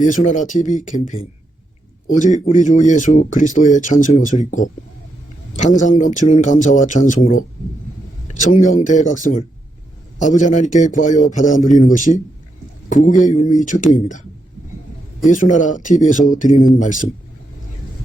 예수나라 TV 캠페인 오직 우리 주 예수 그리스도의 찬송의 옷을 입고 항상 넘치는 감사와 찬송으로 성령 대각성을 아버지 하나님께 구하여 받아 누리는 것이 구국의 율미 첫 경입니다. 예수나라 TV에서 드리는 말씀,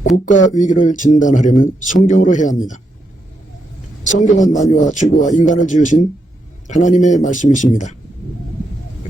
국가 위기를 진단하려면 성경으로 해야 합니다. 성경은 만유와 지구와 인간을 지으신 하나님의 말씀이십니다.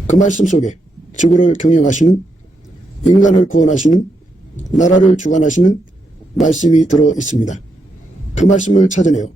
그 말씀 속에 지구를 경영하시는, 인간을 구원하시는, 나라를 주관하시는 말씀이 들어 있습니다. 그 말씀을 찾아내어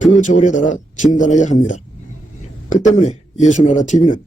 그 저울에 달아 진단해야 합니다. 그 때문에 예수나라 TV는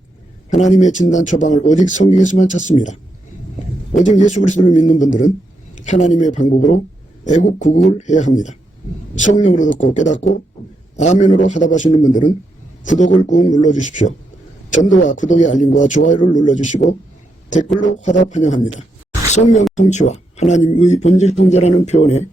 하나님의 진단 처방을 오직 성경에서만 찾습니다. 오직 예수 그리스도를 믿는 분들은 하나님의 방법으로 애국 구국을 해야 합니다. 성령으로 듣고 깨닫고 아멘으로 하답하시는 분들은 구독을 꾹 눌러주십시오. 전도와 구독의 알림과 좋아요를 눌러주시고 댓글로 화답 환영합니다. 성령 통치와 하나님의 본질 통제라는 표현에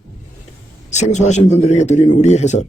생소하신 분들에게 드리는 우리의 해설,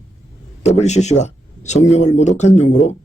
WCC가 성령을 모독한 용어로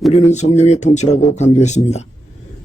우리는 성령의 통치라고 강조했습니다.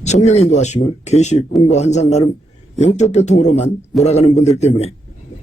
성령의 인도하심을 계시, 꿈과 환상 나름 영적 교통으로만 몰아가는 분들 때문에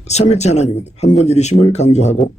삼일체 하나님은 한 본질이심을 강조하고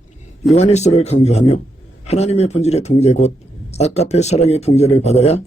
요한일서를 강조하며 하나님의 본질의 통제 곧 아까페 사랑의 통제를 받아야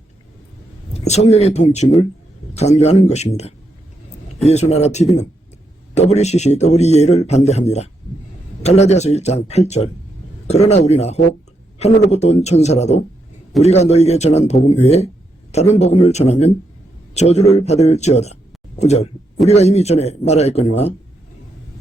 성령의 통칭을 강조하는 것입니다. 예수나라 TV는 WCC, WEA를 반대합니다. 갈라디아서 1장 8절 그러나 우리나 혹 하늘로부터 온 천사라도 우리가 너에게 전한 복음 외에 다른 복음을 전하면 저주를 받을지어다. 9절 우리가 이미 전에 말하였거니와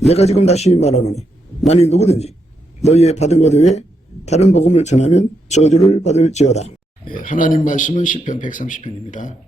내가 지금 다시 말하노니 만일 누구든지 너희의 받은 것 외에 다른 복음을 전하면 저주를 받을지어다. 하나님 말씀은 시편 130편입니다.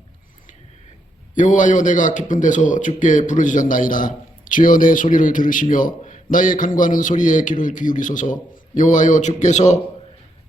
여호와여 내가 깊은 데서 주께 부르짖었나이다. 주여 내 소리를 들으시며 나의 간구하는 소리에 귀를 기울이소서. 여호와여 주께서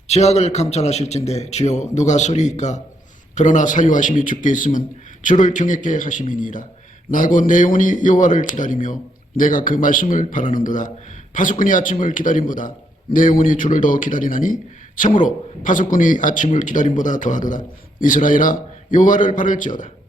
죄악을 감찰하실진대 주여 누가 서리이까. 그러나 사유하심이 주께 있으면 주를 경외케 하심이니이다. 나 곧 내 영혼이 여호와를 기다리며 내가 그 말씀을 바라는도다. 파수꾼이 아침을 기다림보다 내 영혼이 주를 더 기다리나니 참으로 파수꾼이 아침을 기다림보다 더하도다. 이스라엘아 여호와를 바랄지어다.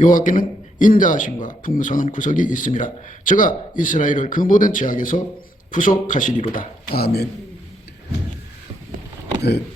여호와께는 인자하심과 풍성한 구속이 있음이라. 저가 이스라엘을 그 모든 죄악에서 구속하시리로다. 아멘.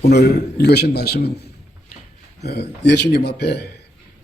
오늘 읽으신 말씀은 예수님 앞에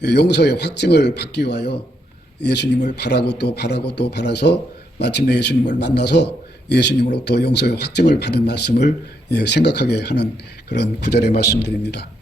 용서의 확증을 받기 위하여 예수님을 바라고 또 바라고 또 바라서 마침내 예수님을 만나서 예수님으로부터 용서의 확증을 받은 말씀을 생각하게 하는 그런 구절의 말씀들입니다.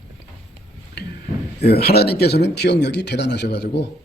하나님께서는 기억력이 대단하셔가지고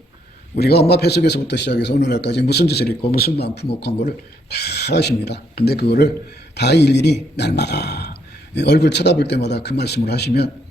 우리가 엄마 뱃속에서부터 시작해서 오늘날까지 무슨 짓을 했고 무슨 마음 품었고 한 거를 다 아십니다. 근데 그거를 다 일일이 날마다 얼굴 쳐다볼 때마다 그 말씀을 하시면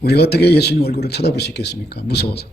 우리가 어떻게 예수님 얼굴을 쳐다볼 수 있겠습니까? 무서워서.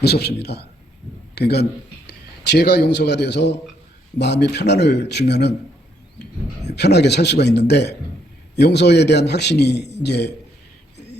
무섭습니다. 그러니까 죄가 용서가 돼서 마음의 편안을 주면은 편하게 살 수가 있는데 용서에 대한 확신이 이제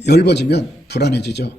열버지면 불안해지죠.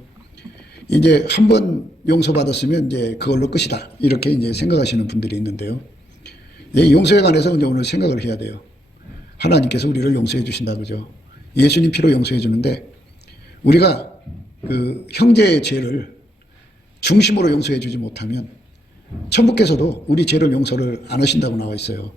이제 한 번 용서받았으면 이제 그걸로 끝이다. 이렇게 이제 생각하시는 분들이 있는데요. 용서에 관해서 이제 오늘 생각을 해야 돼요. 하나님께서 우리를 용서해 주신다 그죠. 예수님 피로 용서해 주는데 우리가 그 형제의 죄를 중심으로 용서해 주지 못하면 천부께서도 우리 죄를 용서를 안 하신다고 나와 있어요.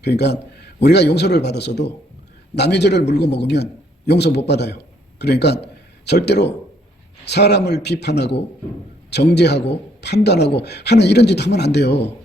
그러니까 우리가 용서를 받았어도 남의 죄를 물고 먹으면 용서 못 받아요. 그러니까 절대로 사람을 비판하고 정죄하고 판단하고 하는 이런 짓 하면 안 돼요.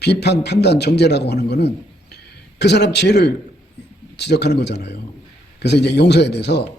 비판, 판단, 정죄라고 하는 거는 그 사람 죄를 지적하는 거잖아요. 그래서 이제 용서에 대해서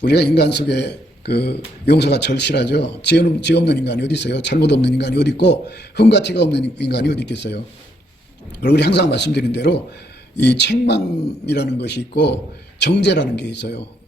우리가 인간 속에 그 용서가 절실하죠. 죄 없는 인간이 어디 있어요? 잘못 없는 인간이 어디 있고 흠과 티가 없는 인간이 어디 있겠어요? 그리고 우리 항상 말씀드린 대로 이 책망이라는 것이 있고 정죄라는 게 있어요.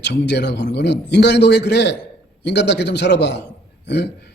정죄라고 하는 거는 인간이 너 왜 그래? 인간답게 좀 살아봐.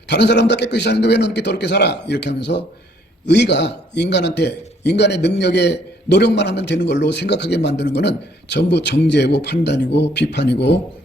다른 사람다 깨끗이 사는데 왜 너 이렇게 더럽게 살아? 이렇게 하면서 의가 인간한테 인간의 능력에 노력만 하면 되는 걸로 생각하게 만드는 거는 전부 정죄고 판단이고 비판이고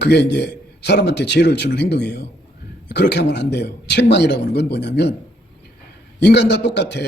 그게 이제 사람한테 죄를 주는 행동이에요. 그렇게 하면 안 돼요. 책망이라고 하는 건 뭐냐면 인간 다 똑같아.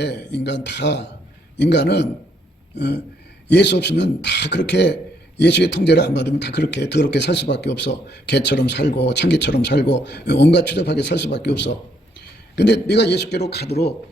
인간은 예수 없으면 다 그렇게 예수의 통제를 안 받으면 다 더럽게 살 수밖에 없어. 개처럼 살고 창기처럼 살고 온갖 추잡하게 살 수밖에 없어. 근데 네가 예수께로 가도록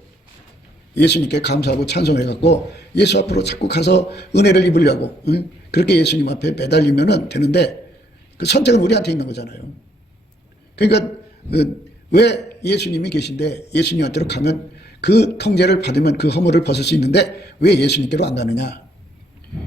예수님께 감사하고 찬송해갖고 예수 앞으로 자꾸 가서 은혜를 입으려고, 응? 그렇게 예수님 앞에 매달리면 되는데 그 선택은 우리한테 있는 거잖아요. 그러니까 왜 예수님이 계신데 예수님한테로 가면 그 통제를 받으면 그 허물을 벗을 수 있는데 왜 예수님께로 안 가느냐?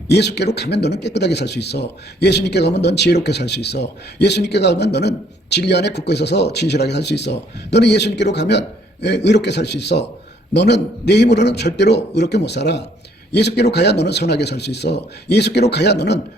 예수께로 가면 너는 깨끗하게 살 수 있어. 예수님께 가면 넌 지혜롭게 살 수 있어. 예수님께 가면 너는 진리 안에 굳고 있어서 진실하게 살 수 있어. 너는 예수님께로 가면 의롭게 살 수 있어. 너는 내 힘으로는 절대로 의롭게 못 살아. 예수께로 가야 너는 선하게 살 수 있어. 예수께로 가야 너는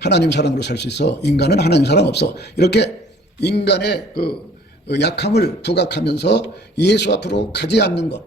하나님 사람으로 살 수 있어. 인간은 하나님 사람 없어. 이렇게 인간의 그 약함을 부각하면서 예수 앞으로 가지 않는 것.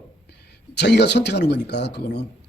자기가 선택하는 거니까 그거는.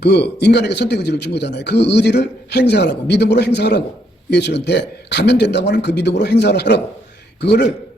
그 인간에게 선택 의지를 준 거잖아요. 그 의지를 행사하라고. 믿음으로 행사하라고. 예수한테 가면 된다고 하는 그 믿음으로 행사를 하라고. 그거를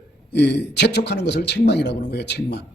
재촉하는 것을 책망이라고 하는 거예요. 책망.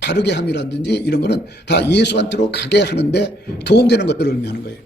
바르게 함이라든지 이런 거는 다 예수한테로 가게 하는데 도움되는 것들을 의미하는 거예요.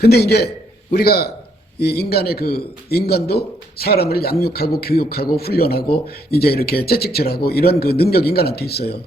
근데 이제 우리가 이 인간의 그 인간도 사람을 양육하고 교육하고 훈련하고 이제 이렇게 채찍질하고 이런 그 능력이 인간한테 있어요.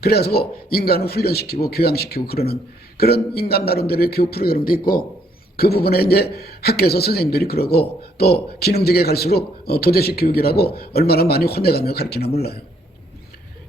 그래서 인간을 훈련시키고 교양시키고 그러는 그런 인간 나름대로의 교육 프로그램도 있고 그 부분에 이제 학교에서 선생님들이 그러고 또 기능직에 갈수록 도제식 교육이라고 얼마나 많이 혼내가며 가르치나 몰라요.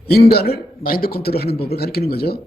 인간을 마인드 컨트롤하는 법을 가르치는 거죠.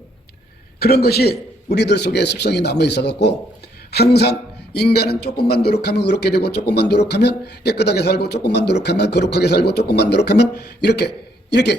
그런 것이 우리들 속에 습성이 남아 있어 갖고 항상 인간은 조금만 노력하면 의롭게 되고 조금만 노력하면 깨끗하게 살고 조금만 노력하면 거룩하게 살고 조금만 노력하면 이렇게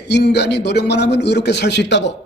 인간이 노력만 하면 의롭게 살 수 있다고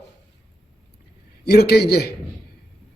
이렇게 이제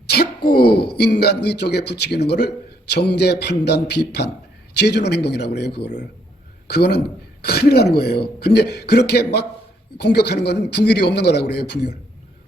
자꾸 인간의 쪽에 부추기는 거를 정죄, 판단, 비판, 죄주는 행동이라고 그래요. 그거는 큰일 나는 거예요. 근데 그렇게 막 공격하는 것은 긍휼이 없는 거라고 그래요. 긍휼.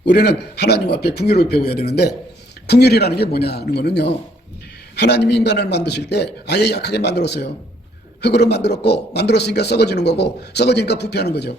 우리는 하나님 앞에 긍휼을 배워야 되는데 긍휼이라는 게 뭐냐는 거는요. 하나님이 인간을 만드실 때 아예 약하게 만들었어요. 흙으로 만들었고 만들었으니까 썩어지는 거고 썩어지니까 부패하는 거죠.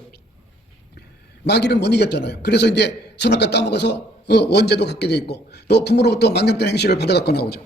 마귀를 못 이겼잖아요. 그래서 이제 선악과 따먹어서 원죄도 갖게 돼 있고 또 부모로부터 망령된 행실을 받아갖고 나오죠.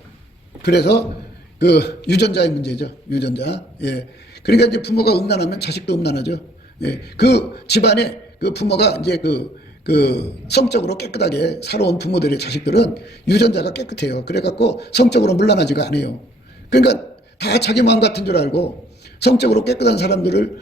그래서 그 유전자의 문제죠. 유전자. 예. 그러니까 이제 부모가 음란하면 자식도 음란하죠. 예. 그 집안에 그 부모가 이제 그 성적으로 깨끗하게 살아온 부모들의 자식들은 유전자가 깨끗해요. 그래갖고 성적으로 문란하지가 않아요. 그러니까 다 자기 마음 같은 줄 알고 성적으로 깨끗한 사람들을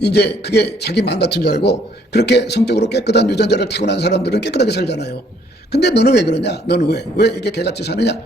이제 그게 자기 마음 같은 줄 알고 그렇게 성적으로 깨끗한 유전자를 타고난 사람들은 깨끗하게 살잖아요. 근데 너는 왜 그러냐? 너는 왜 이렇게 개같이 사느냐?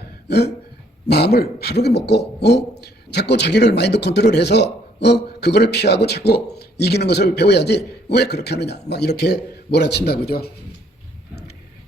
마음을 바르게 먹고 자꾸 자기를 마인드 컨트롤해서 그거를 피하고 자꾸 이기는 것을 배워야지 왜 그렇게 하느냐? 막 이렇게 몰아친다 그죠?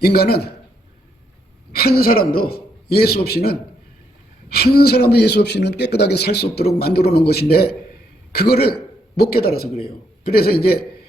인간은 한 사람도 예수 없이는 깨끗하게 살 수 없도록 만들어 놓은 것인데 그거를 못 깨달아서 그래요. 그래서 이제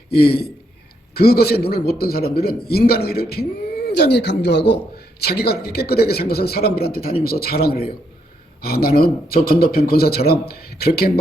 그것에 눈을 못 뜬 사람들은 인간의를 굉장히 강조하고 자기가 그렇게 깨끗하게 산 것을 사람들한테 다니면서 자랑을 해요. 아, 나는 저 건너편 권사처럼 그렇게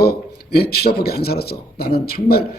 추잡하게 안 살았어. 나는 정말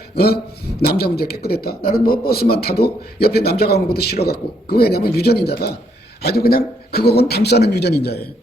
남자 문제 깨끗했다. 나는 버스만 타도 옆에 남자가 오는 것도 싫어갖고. 그거 왜냐면 유전인자가 아주 그냥 그거는 담싸는 유전인자예요.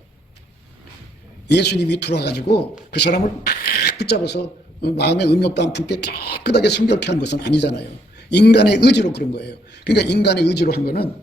예수님이 들어와가지고 그 사람을 딱 붙잡아서 마음의 음욕도 안 품게 깨끗하게 성결케 하는 것은 아니잖아요. 인간의 의지로 그런 거예요. 그러니까 인간의 의지로 한 거는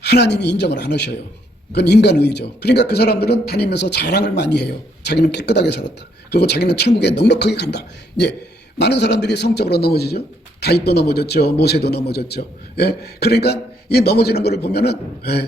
하나님이 인정을 안 하셔요. 그건 인간의 의죠. 그러니까 그 사람들은 다니면서 자랑을 많이 해요. 자기는 깨끗하게 살았다. 그리고 자기는 천국에 넉넉하게 간다. 이제 많은 사람들이 성적으로 넘어지죠. 다윗도 넘어졌죠. 모세도 넘어졌죠. 예. 그러니까 이 넘어지는 거를 보면은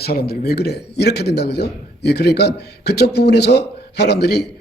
사람들이 왜 그래? 이렇게 된다 그죠? 예. 그러니까 그쪽 부분에서 사람들이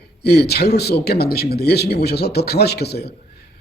자유로울 수 없게 만드신 건데 예수님 오셔서 더 강화시켰어요.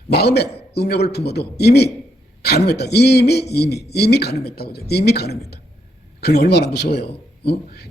마음에 음욕을 품어도 이미 가늠했다. 이미 가늠했다 그죠? 이미 가늠했다. 그건 얼마나 무서워요.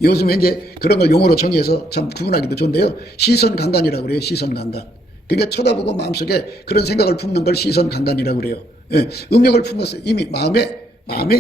요즘에 이제 그런 걸 용어로 정의해서 참 구분하기도 좋은데요. 시선 강간이라고 그래요. 시선 강간. 그러니까 쳐다보고 마음속에 그런 생각을 품는 걸 시선 강간이라고 그래요. 예, 음욕을 품었어요. 이미 마음에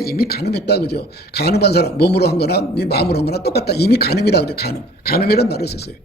이미 가늠했다 그죠? 가늠한 사람 몸으로 한 거나 마음으로 한 거나 똑같다. 이미 가늠이다 그죠? 가늠이란 말을 썼어요.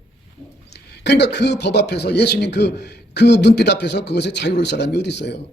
그러니까 그 법 앞에서 예수님 그 눈빛 앞에서 그것에 자유로울 사람이 어디 있어요?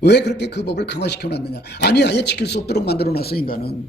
왜 그렇게 그 법을 강화시켜 놨느냐? 아니 아예 지킬 수 없도록 만들어 놨어. 인간은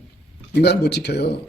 못 지켜요.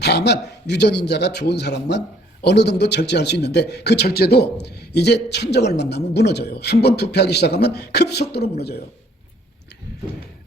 다만 유전인자가 좋은 사람만 어느 정도 절제할 수 있는데 그 절제도 이제 천적을 만나면 무너져요. 한번 부패하기 시작하면 급속도로 무너져요.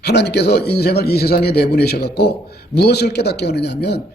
하나님께서 인생을 이 세상에 내보내셔갖고 무엇을 깨닫게 하느냐 하면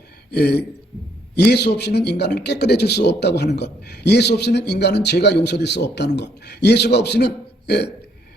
예수 없이는 인간은 깨끗해질 수 없다고 하는 것, 예수 없이는 인간은 죄가 용서될 수 없다는 것, 예수가 없이는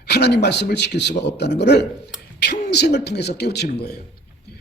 하나님 말씀을 지킬 수가 없다는 것을 평생을 통해서 깨우치는 거예요.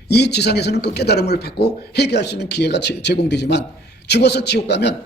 이 지상에서는 그 깨달음을 받고 회개할 수 있는 기회가 제공되지만 죽어서 지옥 가면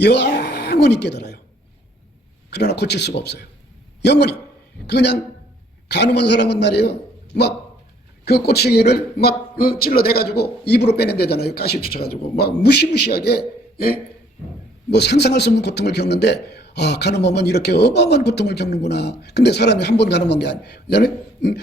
영원히 깨달아요. 그러나 고칠 수가 없어요. 영원히. 그냥 간음한 사람은 말이에요. 막 그 꼬치기를 막 찔러대가지고 입으로 빼낸다잖아요. 가시 쫓아가지고 막 무시무시하게 뭐 상상할 수 없는 고통을 겪는데 간음하면 이렇게 어마어마한 고통을 겪는구나. 근데 사람이 한 번 간음한 게 아니잖아요.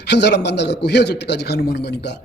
한 사람 만나갖고 헤어질 때까지 간음하는 거니까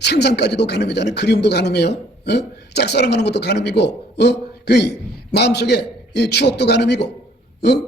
상상까지도 간음이잖아요. 그리움도 간음이에요. 짝사랑하는 것도 간음이고 그 마음속에 추억도 간음이고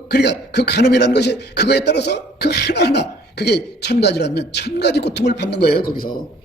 그러니까 그 간음이라는 것이 그거에 따라서 그 하나하나 그게 1000가지라면 1000가지 고통을 받는 거예요. 거기서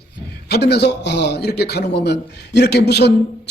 받으면서 이렇게 간음하면 이렇게 무서운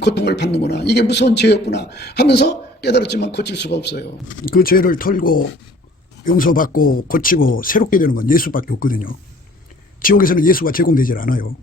고통을 받는구나, 이게 무서운 죄였구나 하면서 깨달았지만 고칠 수가 없어요. 그 죄를 털고 용서받고 고치고 새롭게 되는 건 예수밖에 없거든요. 지옥에서는 예수가 제공되질 않아요.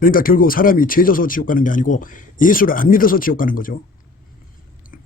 그러니까 결국 사람이 죄 져서 지옥 가는 게 아니고 예수를 안 믿어서 지옥 가는 거죠.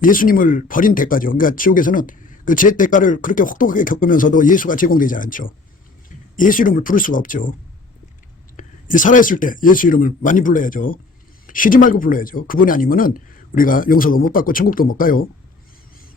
예수님을 버린 대가죠. 그러니까 지옥에서는 그 죄 대가를 그렇게 혹독하게 겪으면서도 예수가 제공되지 않죠. 예수 이름을 부를 수가 없죠. 살아있을 때 예수 이름을 많이 불러야죠. 쉬지 말고 불러야죠. 그분이 아니면은 우리가 용서도 못 받고 천국도 못 가요.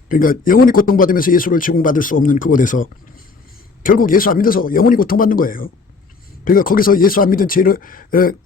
그러니까 영원히 고통받으면서 예수를 제공받을 수 없는 그곳에서 결국 예수 안 믿어서 영원히 고통받는 거예요. 그러니까 거기서 예수 안 믿은 죄를,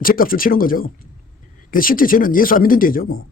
죄값을 치른 거죠. 그러니까 실제 죄는 예수 안 믿은 죄죠, 뭐.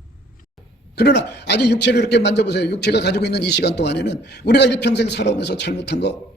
그러나 아직 육체를 이렇게 만져보세요. 육체가 가지고 있는 이 시간 동안에는 우리가 일평생 살아오면서 잘못한 거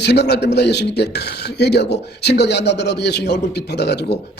생각날 때마다 예수님께 얘기하고 생각이 안 나더라도 예수님 얼굴빛 받아가지고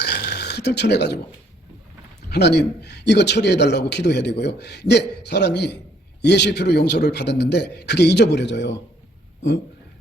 들춰내가지고 하나님 이거 처리해달라고 기도해야 되고요. 근데 사람이 예수의 피로 용서를 받았는데 그게 잊어버려져요.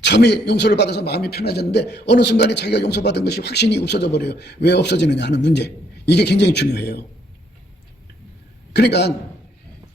처음에 용서를 받아서 마음이 편해졌는데 어느 순간에 자기가 용서받은 것이 확신이 없어져 버려요. 왜 없어지느냐 하는 문제. 이게 굉장히 중요해요. 그러니까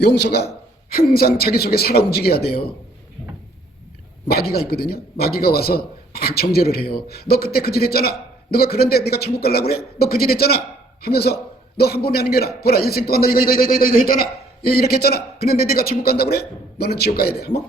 용서가 항상 자기 속에 살아 움직여야 돼요. 마귀가 있거든요. 마귀가 와서 막 정죄를 해요. 너 그때 그 짓 했잖아. 너가 그런데 네가 천국 가려고 그래? 너 그 짓 했잖아. 하면서 너 한 번에 하는 게 아니라 보라 일생 동안 너 이거 했잖아. 이렇게 했잖아. 그런데 네가 천국 간다고 그래? 너는 지옥 가야 돼. 한번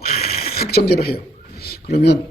확 정죄를 해요. 그러면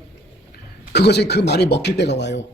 그것이 그 말이 먹힐 때가 와요.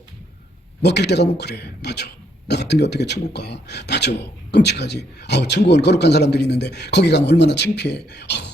먹힐 때가 뭐 그래. 맞아. 나 같은 게 어떻게 천국 가? 맞아. 끔찍하지. 천국은 거룩한 사람들이 있는데 거기 가면 얼마나 창피해.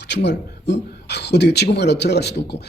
정말 어디 지구멍이라도 들어갈 수도 없고.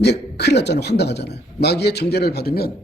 이제 큰일 났잖아. 황당하잖아요. 마귀의 정죄를 받으면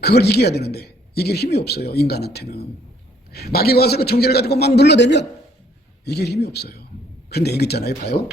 그걸 이겨야 되는데 이길 힘이 없어요. 인간한테는. 마귀가 와서 그 정죄를 가지고 막 눌러대면 이길 힘이 없어요. 그런데 이거 있잖아요. 봐요.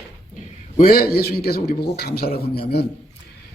왜 예수님께서 우리 보고 감사라고 하냐면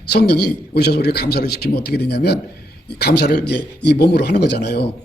성령이 오셔서 우리를 감사를 시키면 어떻게 되냐면 감사를 이제 이 몸으로 하는 거잖아요.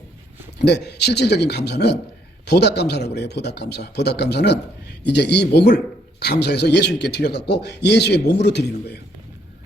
근데 실질적인 감사는 보답감사라고 그래요. 보답감사. 보답감사는 이제 이 몸을 감사해서 예수님께 드려갖고 예수의 몸으로 드리는 거예요.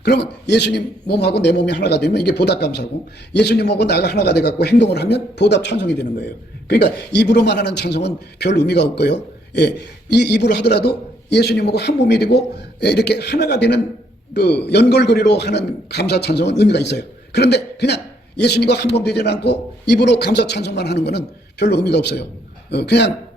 그러면 예수님 몸하고 내 몸이 하나가 되면 이게 보답감사고 예수님하고 나가 하나가 돼갖고 행동을 하면 보답 찬송이 되는 거예요. 그러니까 입으로만 하는 찬송은 별 의미가 없고요. 이 입으로 하더라도 예수님하고 한 몸이 되고 이렇게 하나가 되는 그 연결고리로 하는 감사 찬송은 의미가 있어요. 그런데 그냥 예수님과 한 몸 되지 않고 입으로 감사 찬송만 하는 거는 별로 의미가 없어요.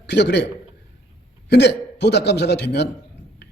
그저 그래요. 근데 보답 감사가 되면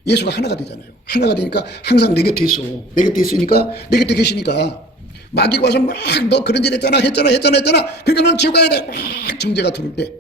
예수가 하나가 되잖아요. 하나가 되니까 항상 내 곁에 있어. 내 곁에 있으니까 내 곁에 계시니까 마귀가 와서 막 너 그런 짓 했잖아. 그러니까 넌 지옥 가야 돼. 막 정죄가 들어올 때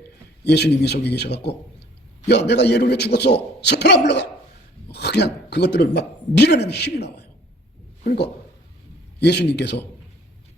예수님이 속에 계셔갖고 야 내가 얘를 왜 죽었어? 사탄아 물러가. 그냥 그것들을 막 밀어내는 힘이 나와요. 그러니까 예수님께서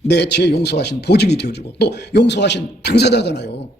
내 죄 용서하신 보증이 되어주고 또 용서하신 당사자잖아요.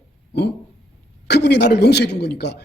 그분이 나를 용서해 준 거니까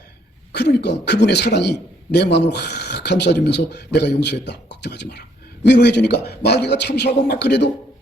그러니까 그분의 사랑이 내 마음을 확 감싸주면서 내가 용서했다. 걱정하지 마라. 위로해 주니까 마귀가 참수하고 막 그래도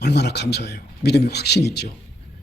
얼마나 감사해요. 믿음이 확신이 있죠.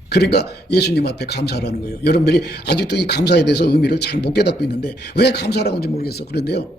그러니까 예수님 앞에 감사하라는 거예요. 여러분들이 아직도 이 감사에 대해서 의미를 잘 못 깨닫고 있는데 왜 감사라고 하는지 모르겠어. 그런데요.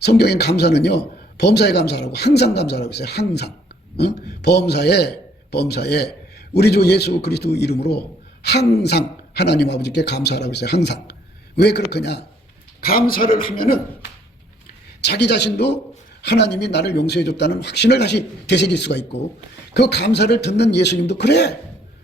성경엔 감사는요. 범사에 감사라고 항상 감사라고 있어요. 항상. 범사에 우리 주 예수 그리스도 이름으로 항상 하나님 아버지께 감사하라고 했어요. 항상. 왜 그렇거냐. 감사를 하면은 자기 자신도 하나님이 나를 용서해줬다는 확신을 다시 되새길 수가 있고, 그 감사를 듣는 예수님도 그래,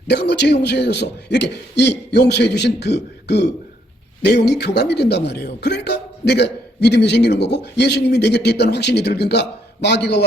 내가 너 죄 용서해줬어, 이렇게 이 용서해주신 그 내용이 교감이 된단 말이에요. 그러니까 내가 믿음이 생기는 거고, 예수님이 내 곁에 있다는 확신이 들으니까 마귀가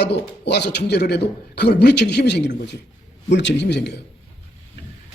와서 정죄를 해도 그걸 물리치는 힘이 생기는 거지. 물리치는 힘이 생겨요.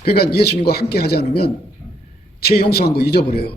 그러니까 예수님과 함께 하지 않으면 죄 용서한 거 잊어버려요.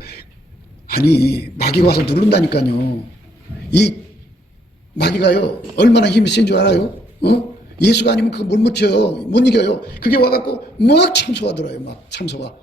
아니, 마귀가 와서 누른다니까요. 이 마귀가요, 얼마나 힘이 센 줄 알아요? 예수가 아니면 그거 못 못 이겨요. 그게 와갖고 막 참소하더라요. 막 참소가.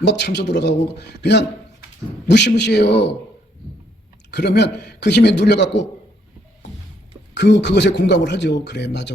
막 참소 들어가고 그냥 무시무시해요. 그러면 그 힘에 눌려갖고 그것에 공감을 하죠. 그래, 맞아.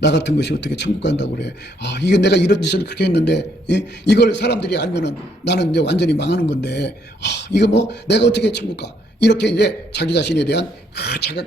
나 같은 것이 어떻게 천국 간다고 그래. 아, 이게 내가 이런 짓을 그렇게 했는데, 예? 이걸 사람들이 알면은 나는 이제 완전히 망하는 건데, 아, 이거 뭐 내가 어떻게 천국 가. 이렇게 이제 자기 자신에 대한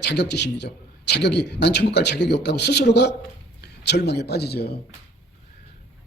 자격지심이죠. 난 천국 갈 자격이 없다고 스스로가 절망에 빠지죠.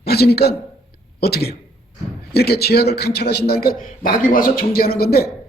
빠지니까 어떻게 해요? 이렇게 죄악을 감찰하신다니까 마귀 와서 정죄하는 건데,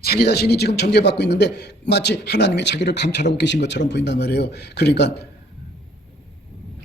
자기 자신이 지금 정죄받고 있는데 마치 하나님이 자기를 감찰하고 계신 것처럼 보인단 말이에요. 그러니까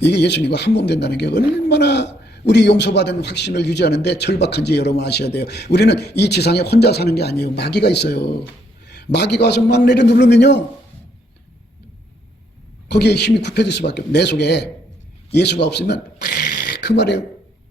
이게 예수님과 한 몸 된다는 게 얼마나 우리 용서받은 확신을 유지하는데 절박한지 여러분 아셔야 돼요. 우리는 이 지상에 혼자 사는 게 아니에요. 마귀가 있어요. 마귀가 와서 막 내려 누르면요, 거기에 힘이 굽혀질 수밖에 없어요. 내 속에 예수가 없으면 그 말에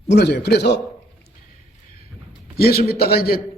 무너져요. 그래서 예수 믿다가 이제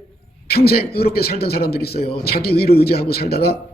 평생 의롭게 살던 사람들이 있어요. 자기 의를 의지하고 살다가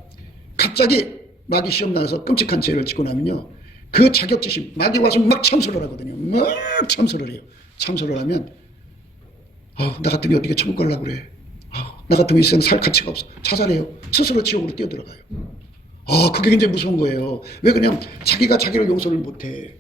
갑자기 마귀 시험 나와서 끔찍한 죄를 짓고 나면요, 그 자격지심, 마귀 와서 막 참소를 하거든요. 막 참소를 해요. 참소를 하면, 나 같으면 어떻게 천국 가려고 그래. 나 같으면 이 세상 살 가치가 없어. 자살해요. 스스로 지옥으로 뛰어들어가요. 그게 굉장히 무서운 거예요. 왜 그냥 자기가 자기를 용서를 못해.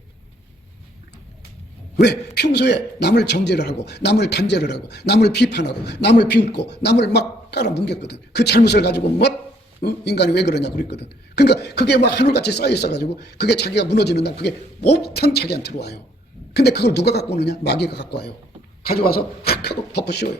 왜? 평소에 남을 정죄를 하고, 남을 단죄를 하고, 남을 비판하고, 남을 비웃고, 남을 막 깔아뭉갰거든. 그 잘못을 가지고 막, 인간이 왜 그러냐고 그랬거든. 그러니까 그게 막 하늘같이 쌓여 있어가지고, 그게 자기가 무너지는 날, 그게 몽탕 자기한테로 와요. 근데 그걸 누가 갖고 오느냐? 마귀가 갖고 와요. 가져와서 확 하고 덮어 씌워요.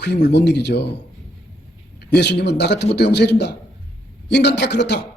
그 힘을 못 이기죠. 예수님은 나 같은 것도 용서해준다. 인간 다 그렇다.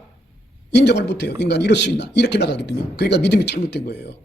인정을 못해요. 인간 이럴 수 있나? 이렇게 나가거든요. 그러니까 믿음이 잘못된 거예요.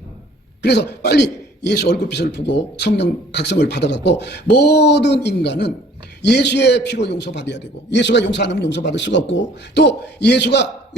그래서 빨리 예수 얼굴빛을 보고 성령 각성을 받아갖고 모든 인간은 예수의 피로 용서받아야 되고, 예수가 용서 안 하면 용서받을 수가 없고, 또 예수가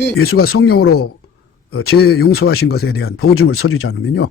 성령으로 죄 용서하신 것에 대한 보증을 서주지 않으면요,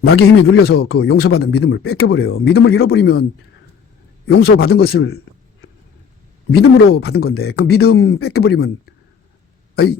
마귀 힘이 눌려서 그 용서받은 믿음을 뺏겨버려요. 믿음을 잃어버리면 용서받은 것을 믿음으로 받은 건데, 그 믿음 뺏겨버리면,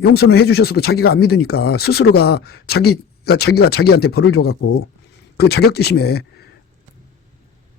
용서는 해주셨어도 자기가 안 믿으니까 스스로가 자기가 자기한테 벌을 줘갖고 그 자격지심에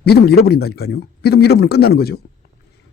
믿음을 잃어버린다니까요. 믿음 잃어버리면 끝나는 거죠.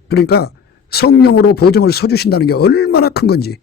그러니까 성령으로 보증을 서주신다는 게 얼마나 큰 건지,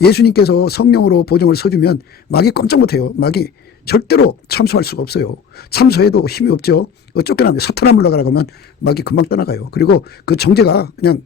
예수님께서 성령으로 보증을 서주면 마귀 꼼짝 못해요. 마귀 절대로 참소할 수가 없어요. 참소해도 힘이 없죠. 쫓겨나면 사탄아 물러가라고 하면 마귀 금방 떠나가요. 그리고 그 정죄가 그냥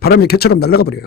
바람의 개처럼 날아가 버려요.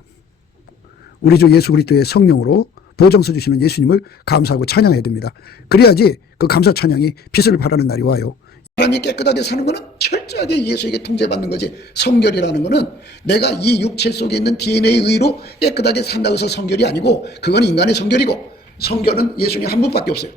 우리 주 예수 그리스도의 성령으로 보증 서주시는 예수님을 감사하고 찬양해야 됩니다. 그래야지 그 감사 찬양이 빛을 발하는 날이 와요. 사람이 깨끗하게 사는 것은 철저하게 예수에게 통제받는 거지. 성결이라는 것은 내가 이 육체 속에 있는 DNA의 의로 깨끗하게 산다고 해서 성결이 아니고, 그건 인간의 성결이고, 성결은 예수님 한 분밖에 없어요.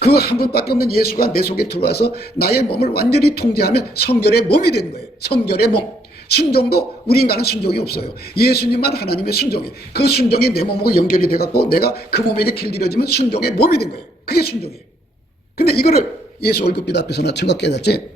그 한 분밖에 없는 예수가 내 속에 들어와서 나의 몸을 완전히 통제하면 성결의 몸이 되는 거예요. 성결의 몸. 순종도 우리 인간은 순종이 없어요. 예수님만 하나님의 순종이에요. 그 순종이 내 몸하고 연결이 돼갖고 내가 그 몸에게 길들여지면 순종의 몸이 된 거예요. 그게 순종이에요. 근데 이거를 예수 얼굴빛 앞에서나 청각 깨닫지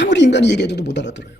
아무리 인간이 얘기해줘도 못 알아들어요.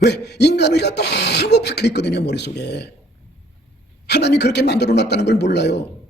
왜? 인간의가 너무 박혀있거든요, 머릿속에. 하나님이 그렇게 만들어놨다는 걸 몰라요.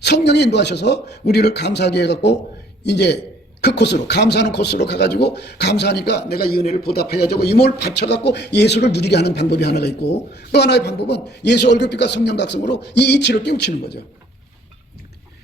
성령이 인도하셔서 우리를 감사하게 해갖고 이제 그 코스로, 감사하는 코스로 가가지고, 감사하니까 내가 이 은혜를 보답해야죠. 이 몸을 바쳐갖고 예수를 누리게 하는 방법이 하나가 있고, 또 하나의 방법은 예수 얼굴빛과 성령 각성으로 이 이치를 깨우치는 거죠.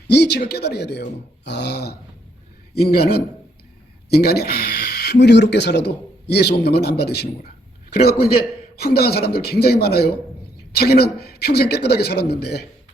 이 이치를 깨달아야 돼요. 인간이 아무리 의롭게 살아도 예수 없는 건 안 받으시는구나. 그래갖고 이제 황당한 사람들 굉장히 많아요. 자기는 평생 깨끗하게 살았는데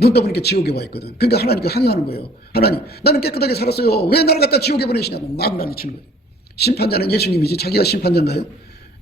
눈 떠보니까 지옥에 와 있거든. 그러니까 하나님께 항의하는 거예요. 하나님, 나는 깨끗하게 살았어요. 왜 나를 갖다 지옥에 보내시냐고 막 난리치는 거예요. 심판자는 예수님이지 자기가 심판자인가요?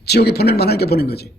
지옥에 보낼 만하니까 보낸 거지.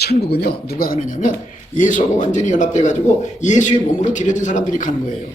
천국은요, 누가 가느냐면 예수하고 완전히 연합돼가지고 예수의 몸으로 들여진 사람들이 가는 거예요.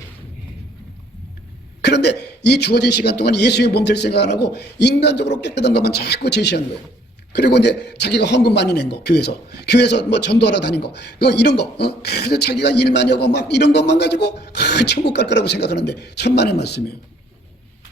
그런데 이 주어진 시간 동안 예수의 몸 될 생각 안 하고 인간적으로 깨끗한 것만 자꾸 제시하는 거예요. 그리고 이제 자기가 헌금 많이 낸 거, 교회에서 뭐 전도하러 다닌 거, 이런 거, 그래서 자기가 일 많이 하고 막 이런 것만 가지고 천국 갈 거라고 생각하는데 천만의 말씀이에요.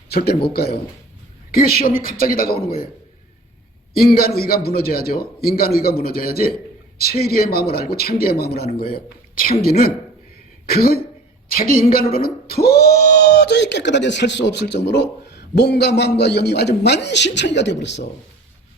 절대로 못 가요. 그게 시험이 갑자기 다가오는 거예요. 인간의가 무너져야죠. 인간의가 무너져야지 세리의 마음을 알고 창기의 마음을 아는 거예요. 창기는 그건 자기 인간으로는 도저히 깨끗하게 살 수 없을 정도로 몸과 마음과 영이 아주 만신창이가 되어버렸어.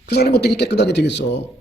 그 사람이 어떻게 깨끗하게 되겠어?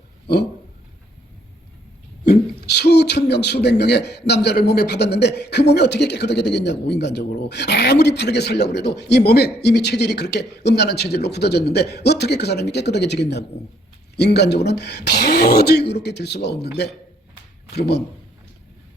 수천 명, 수백 명의 남자를 몸에 받았는데 그 몸이 어떻게 깨끗하게 되겠냐고, 인간적으로. 아무리 바르게 살려고 해도 이 몸에 이미 체질이 그렇게 음란한 체질로 굳어졌는데 어떻게 그 사람이 깨끗하게 되겠냐고. 인간적으로는 도저히 의롭게 될 수가 없는데, 그러면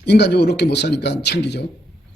인간적으로 의롭게 못 사니까 창기죠.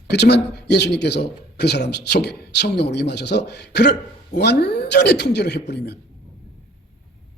그렇지만 예수님께서 그 사람 속에 성령으로 임하셔서 그를 완전히 통제를 해버리면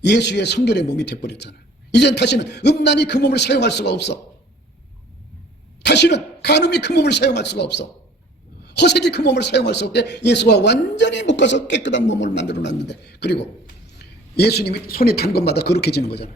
예수의 성결의 몸이 돼버렸잖아요. 이젠 다시는 음란이 그 몸을 사용할 수가 없어. 다시는 간음이 그 몸을 사용할 수가 없어. 허색이 그 몸을 사용할 수 없게 예수가 완전히 묶어서 깨끗한 몸을 만들어 놨는데, 그리고 예수님이 손이 단 것마다 거룩해지는 거잖아요.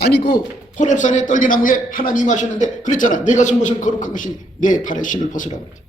아니 그 호렙산의 떨기나무에 하나님 임하셨는데 그랬잖아. 내가 쓴 것은 거룩한 것이니 내 발에 신을 벗으라고 그랬죠.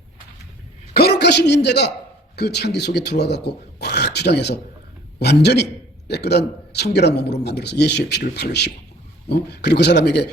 거룩하신 임재가 그 창기 속에 들어와 갖고 확 주장해서 완전히 깨끗한 성결한 몸으로 만들어서 예수의 피를 바르시고, 그리고 그 사람에게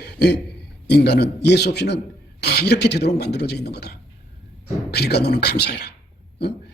인간은 예수 없이는 다 이렇게 되도록 만들어져 있는 거다. 그러니까 너는 감사해라.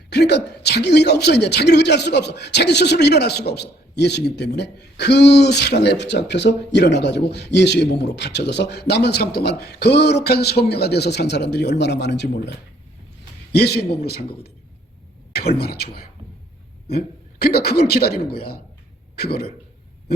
그러니까 자기 의가 없어. 이제 자기를 의지할 수가 없어. 자기 스스로 일어날 수가 없어. 예수님 때문에 그 사랑에 붙잡혀서 일어나가지고 예수의 몸으로 받쳐져서 남은 삶 동안 거룩한 성녀가 돼서 산 사람들이 얼마나 많은지 몰라요. 예수의 몸으로 산 거거든요. 얼마나 좋아요. 그러니까 그걸 기다리는 거야. 그거를.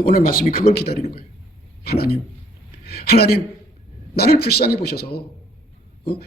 오늘 말씀이 그걸 기다리는 거예요. 하나님 나를 불쌍히 보셔서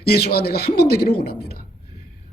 예수와 내가 한 몸 되기를 원합니다.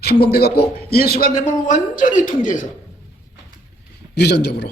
한 몸 돼갖고 예수가 내 몸을 완전히 통제해서 유전적으로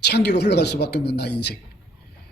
창기로 흘러갈 수밖에 없는 나의 인생.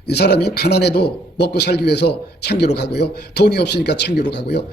이 사람이 가난해도 먹고 살기 위해서 창기로 가고요. 돈이 없으니까 창기로 가고요.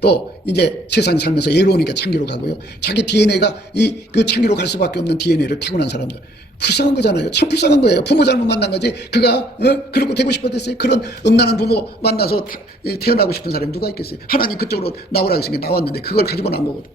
또 이제 세상 살면서 예로우니까 창기로 가고요. 자기 DNA가 그 창기로 갈 수밖에 없는 DNA를 타고난 사람들. 불쌍한 거잖아요. 참 불쌍한 거예요. 부모 잘못 만난 거지. 그가 그렇고 되고 싶었겠어요. 그런 음란한 부모 만나서 태어나고 싶은 사람이 누가 있겠어요. 하나님 그쪽으로 나오라고 했으니까 나왔는데 그걸 가지고 난 거거든.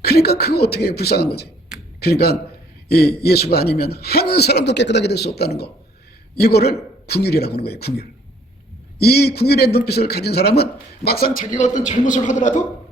그러니까 그거 어떻게 해요. 불쌍한 거지. 그러니까 예수가 아니면 한 사람도 깨끗하게 될 수 없다는 거. 이거를 궁율이라고 하는 거예요. 궁율. 이 궁율의 눈빛을 가진 사람은 막상 자기가 어떤 잘못을 하더라도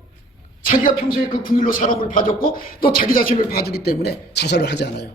자기가 평소에 그 궁율로 사람을 봐줬고 또 자기 자신을 봐주기 때문에 자살을 하지 않아요.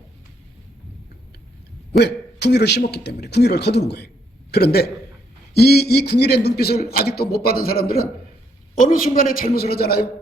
왜? 궁율을 심었기 때문에. 궁율을 거두는 거예요. 그런데 이 궁율의 눈빛을 아직도 못 받은 사람들은 어느 순간에 잘못을 하잖아요.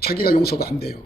자기가 용서가 안 돼요.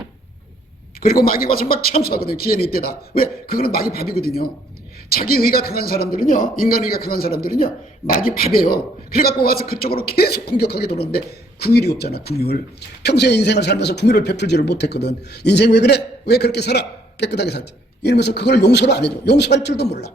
그리고 마귀 와서 막 참수하거든요. 기회는 이때다. 왜? 그거는 마귀 밥이거든요. 자기 의가 강한 사람들은요, 인간의가 강한 사람들은요, 마귀 밥이에요. 그래갖고 와서 그쪽으로 계속 공격하게 도는데 궁율이 없잖아. 궁율. 평소에 인생을 살면서 궁율을 베풀지를 못했거든. 인생 왜 그래? 왜 그렇게 살아? 깨끗하게 살지. 이러면서 그걸 용서를 안 해줘. 용서할 줄도 몰라.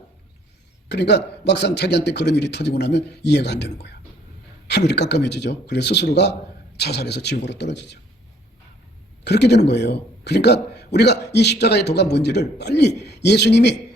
그러니까 막상 자기한테 그런 일이 터지고 나면 이해가 안 되는 거야. 하늘이 깜깜해지죠. 그래서 스스로가 자살해서 지옥으로 떨어지죠. 그렇게 되는 거예요. 그러니까 우리가 이 십자가의 도가 뭔지를 빨리 예수님이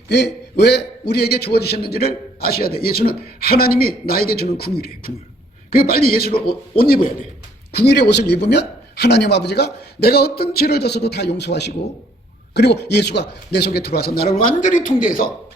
왜 우리에게 주어지셨는지를 아셔야 돼. 예수는 하나님이 나에게 주는 궁율이에요. 궁율. 그게 빨리 예수를 옷 입어야 돼. 궁율의 옷을 입으면 하나님 아버지가 내가 어떤 죄를 졌어도 다 용서하시고, 그리고 예수가 내 속에 들어와서 나를 완전히 통제해서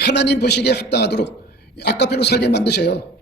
하나님 보시기에 합당하도록 아까페로 살게 만드셔요.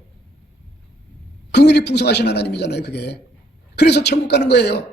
긍휼이 풍성하신 하나님이잖아요. 그게. 그래서 천국 가는 거예요.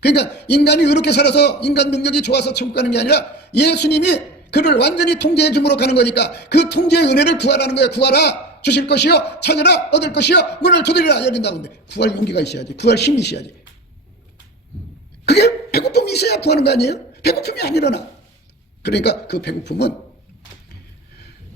그러니까 인간이 이렇게 살아서 인간 능력이 좋아서 천국 가는 게 아니라 예수님이 그를 완전히 통제해 줌으로 가는 거니까 그 통제의 은혜를 구하라는 거예요. 구하라. 주실 것이요. 찾으라. 얻을 것이요. 문을 두드리라. 열린다고 하는데 구할 용기가 있어야지. 구할 힘이 있어야지. 그게 배고픔이 있어야 구하는 거 아니에요? 배고픔이 안 일어나. 그러니까 그 배고픔은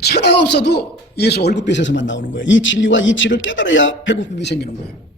천하 없어도 예수 얼굴빛에서만 나오는 거예요. 이 진리와 이치를 깨달아야 배고픔이 생기는 거예요.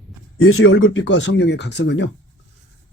예수의 얼굴빛과 성령의 각성은요,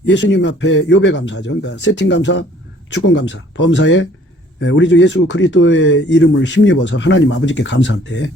예수님 앞에 요배 감사죠. 그러니까 세팅 감사, 주권 감사, 범사에 우리 주 예수 그리스도의 이름을 힘입어서 하나님 아버지께 감사할 때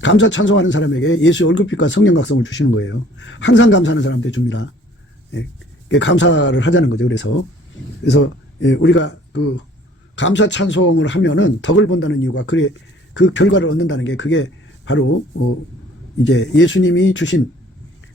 감사 찬송하는 사람에게 예수의 얼굴빛과 성령 각성을 주시는 거예요. 항상 감사하는 사람한테 줍니다. 감사를 하자는 거죠. 그래서 우리가 그 감사 찬송을 하면은 덕을 본다는 이유가 그 결과를 얻는다는 게 그게 바로 이제 예수님이 주신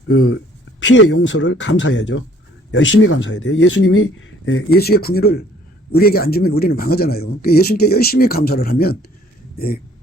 그 피의 용서를 감사해야죠. 열심히 감사해야 돼요. 예수님이 예수의 궁유를 우리에게 안 주면 우리는 망하잖아요. 예수님께 열심히 감사를 하면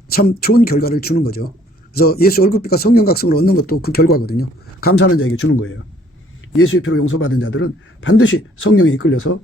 참 좋은 결과를 주는 거죠. 그래서 예수 얼굴빛과 성령 각성을 얻는 것도 그 결과거든요. 감사하는 자에게 주는 거예요. 예수의 피로 용서받은 자들은 반드시 성령에 이끌려서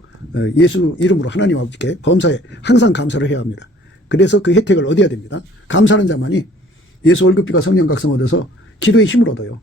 예수 이름으로 하나님 아버지께 범사에 항상 감사를 해야 합니다. 그래서 그 혜택을 얻어야 됩니다. 감사하는 자만이 예수 얼굴빛과 성령 각성 얻어서 기도의 힘을 얻어요.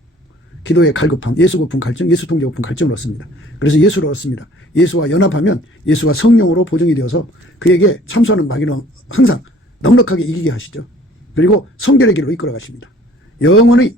기도의 갈급함, 예수 고품 갈증, 예수 통제 고품 갈증을 얻습니다. 그래서 예수를 얻습니다. 예수와 연합하면 예수가 성령으로 보증이 되어서 그에게 참수하는 마귀는 항상 넉넉하게 이기게 하시죠. 그리고 성결의 길로 이끌어 가십니다. 영원히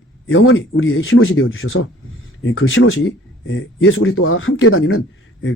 우리의 흰옷이 되어주셔서 그 흰옷이 예수 그리스도와 함께 다니는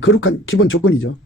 거룩한 기본 조건이죠.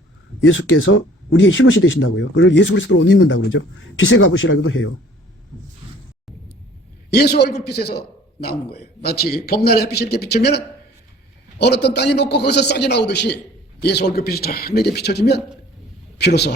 예수께서 우리의 흰옷이 되신다고요. 그걸 예수 그리스도로 옷 입는다고 그러죠. 빛의 갑옷이라고도 해요. 예수 얼굴빛에서 나오는 거예요. 마치 봄날에 햇빛이 이렇게 비추면 어느 어떤 땅이 녹고 거기서 싹이 나오듯이 예수 얼굴빛이 쫙 내게 비춰지면 비로소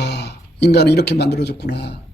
인간은 이렇게 만들어졌구나.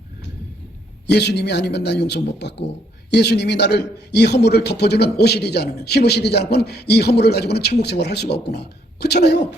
예수님이 아니면 난 용서 못 받고 예수님이 나를 이 허물을 덮어주는 옷이 되지 않으면 흰옷이 되지 않고는 이 허물을 가지고는 천국 생활을 할 수가 없구나. 그렇잖아요.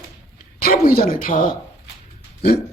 다 보이잖아요. 다.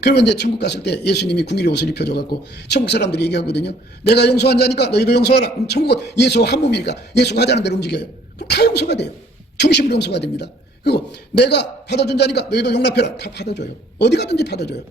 그러면 이제 천국 갔을 때 예수님이 궁일의 옷을 입혀줘갖고 천국 사람들이 얘기하거든요. 내가 용서한 자니까 너희도 용서하라. 그럼 천국은 예수와 한 몸이니까 예수가 하자는 대로 움직여요. 그럼 다 용서가 돼요. 중심으로 용서가 됩니다. 그리고 내가 받아준 자니까 너희도 용납해라. 다 받아줘요. 어디 가든지 받아줘요.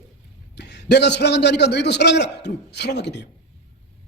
내가 사랑한 자니까 너희도 사랑해라. 그럼 사랑하게 돼요.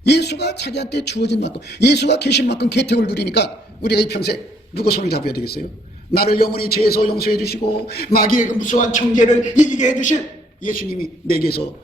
예수가 자기한테 주어진 만큼 예수가 계신 만큼 혜택을 누리니까 우리가 이 평생 누구 손을 잡아야 되겠어요? 나를 영원히 죄에서 용서해 주시고 마귀의 그 무수한 청죄를 이기게 해주실 예수님이 내게서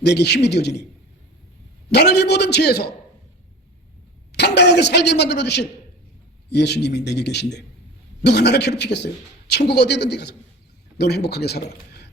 내게 힘이 되어지니 나를 이 모든 죄에서 당당하게 살게 만들어 주신 예수님이 내게 계신데 누가 나를 괴롭히겠어요? 천국 어디든지 가서 너는 행복하게 살아라.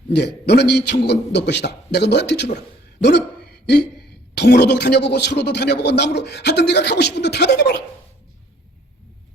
이제 너는 이 천국은 너 것이다. 내가 너한테 주노라. 너는 이 동으로도 다녀보고 서로도 다녀보고 남으로 하여튼 네가 가고 싶은 데 다 다녀봐라.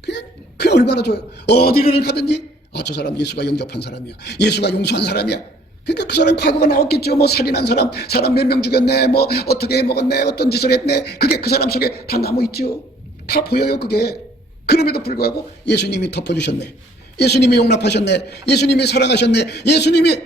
그게 얼마나 좋아요. 어디를 가든지 저 사람 예수가 영접한 사람이야. 예수가 용서한 사람이야. 그러니까 그 사람 과거가 나왔겠죠. 뭐 살인한 사람 몇 명 죽였네, 뭐 어떻게 먹었네, 어떤 짓을 했네. 그게 그 사람 속에 다 남아있죠. 다 보여요 그게. 그럼에도 불구하고 예수님이 덮어주셨네. 예수님이 용납하셨네. 예수님이 사랑하셨네. 예수님이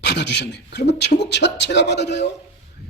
받아주셨네. 그러면 천국 자체가 받아줘요.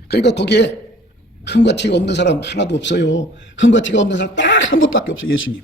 그러니까 거기에 흠과 티가 없는 사람 하나도 없어요. 흠과 티가 없는 사람 딱 한 분밖에 없어요. 예수님.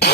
다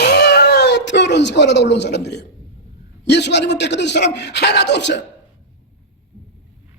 더러운 생활하다 올라온 사람들이에요. 예수가 아니면 깨끗한 사람 하나도 없어요.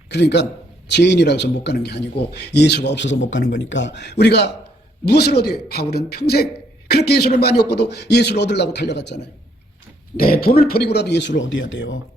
그러니까 죄인이라고 해서 못 가는 게 아니고 예수가 없어서 못 가는 거니까 우리가 무엇을 얻어요? 바울은 평생 그렇게 예수를 많이 얻고도 예수를 얻으려고 달려갔잖아요. 내 돈을 버리고라도 예수를 얻어야 돼요.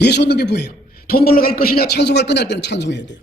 예수 얻는 게 뭐예요? 돈 벌러 갈 것이냐 찬송할 거냐 할 때는 찬송해야 돼요.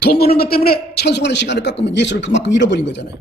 돈 버는 것 때문에 찬송하는 시간을 깎으면 예수를 그만큼 잃어버린 거잖아요.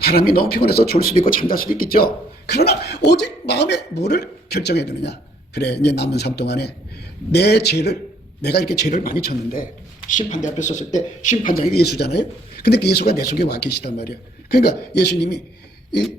사람이 너무 피곤해서 졸 수도 있고 잠잘 수도 있겠죠. 그러나 오직 마음에 뭐를 결정해야 되느냐. 그래 이제 남은 삶 동안에 내 죄를 내가 이렇게 죄를 많이 쳤는데 심판대 앞에 섰을 때 심판장이 예수잖아요. 근데 그 예수가 내 속에 와 계시단 말이에요. 그러니까 예수님이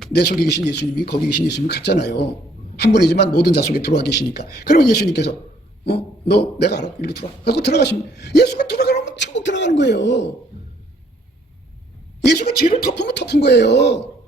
내 속에 계신 예수님이 거기 계신 예수님이 같잖아요. 한 분이지만 모든 자 속에 들어와 계시니까. 그러면 예수님께서 너 내가 알아. 일로 들어와. 하고 들어가시면 예수가 들어가면 천국 들어가는 거예요. 예수가 죄를 덮으면 덮은 거예요.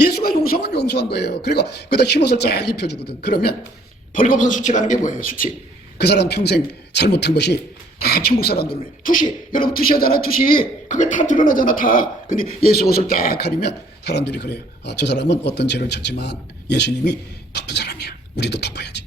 예수가 용서하면 용서한 거예요. 그리고 그다 흰옷을 쫙 입혀주거든. 그러면 벌거벗은 수치라는 게 뭐예요? 수치. 그 사람 평생 잘못한 것이 다 천국 사람들은 투시. 여러분 투시하잖아요. 투시. 그게 다 드러나잖아. 다. 근데 예수 옷을 딱 가리면 사람들이 그래요. 저 사람은 어떤 죄를 졌지만 예수님이 덮은 사람이야. 우리도 덮어야지.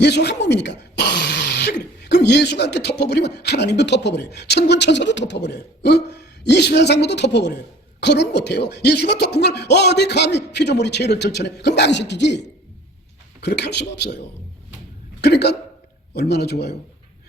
예수 한 몸이니까 다 그래. 그럼 예수가 이렇게 덮어버리면 하나님도 덮어버려요. 천군 천사도 덮어버려요. 24상무도 덮어버려요. 그건 못해요. 예수가 덮은 걸 어디 감히 피조물이 죄를 들춰내. 그럼 망시키지. 그렇게 할 수가 없어요. 그러니까 얼마나 좋아요.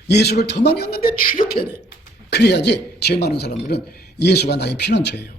예수를 더 많이 얻는데 추격해야 돼. 그래야지 죄 많은 사람들은 예수가 나의 피난처예요.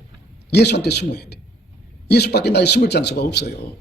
예수한테 숨어야 돼. 예수밖에 나의 숨을 장소가 없어요.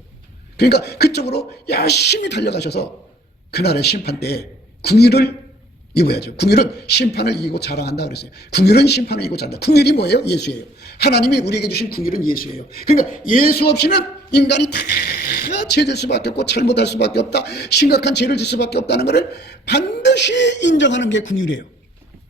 그러니까 그쪽으로 열심히 달려가셔서 그날의 심판 때에 궁유를 입어야죠. 궁유는 심판을 이기고 자랑한다 그랬어요. 궁유는 심판을 이기고 자란다. 궁유이 뭐예요? 예수예요. 하나님이 우리에게 주신 궁유는 예수예요. 그러니까 예수 없이는 인간이 다 죄질 수밖에 없고 잘못할 수밖에 없다. 심각한 죄를 질 수밖에 없다는 것을 반드시 인정하는 게 궁유래요.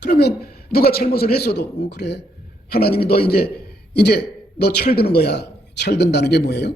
그러면 누가 잘못을 했어도 그래 하나님이 너 이제 너 철드는 거야. 철든다는 게 뭐예요?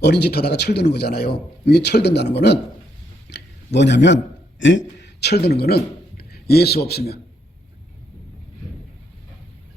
어린 짓 하다가 철드는 거잖아요. 이 철든다는 거는 뭐냐면 철드는 거는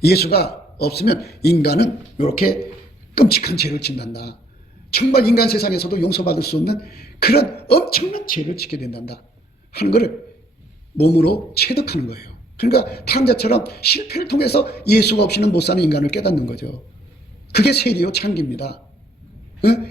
예수가 없으면 인간은 이렇게 끔찍한 죄를 짓는다. 정말 인간 세상에서도 용서받을 수 없는 그런 엄청난 죄를 짓게 된단다 하는 것을 몸으로 체득하는 거예요. 그러니까 탕자처럼 실패를 통해서 예수가 없이는 못 사는 인간을 깨닫는 거죠. 그게 세리요 창기입니다.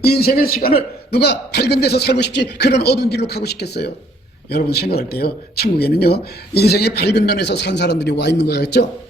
인생의 시간을 누가 밝은 데서 살고 싶지 그런 어두운 길로 가고 싶겠어요? 여러분 생각할 때요, 천국에는요 인생의 밝은 면에서 산 사람들이 와 있는 거 같죠?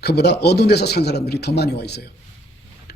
그보다 어두운 데서 산 사람들이 더 많이 와 있어요.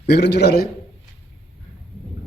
왜 그런 줄 알아요?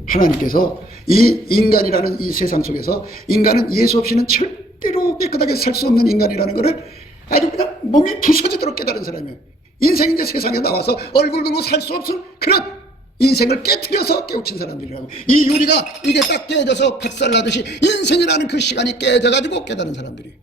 하나님께서 이 인간이라는 이 세상 속에서 인간은 예수 없이는 절대로 깨끗하게 살 수 없는 인간이라는 것을 아주 그냥 몸이 부서지도록 깨달은 사람이에요. 인생 이제 세상에 나와서 얼굴 들고 살 수 없을 그런 인생을 깨트려서 깨우친 사람들이라고. 이 유리가 이게 딱 깨져서 박살나듯이 인생이라는 그 시간이 깨져가지고 깨달은 사람들이.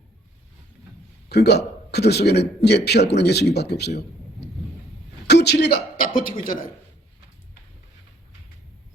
그러니까 그들 속에는 이제 피할 구는 예수님밖에 없어요. 그 진리가 딱 버티고 있잖아요.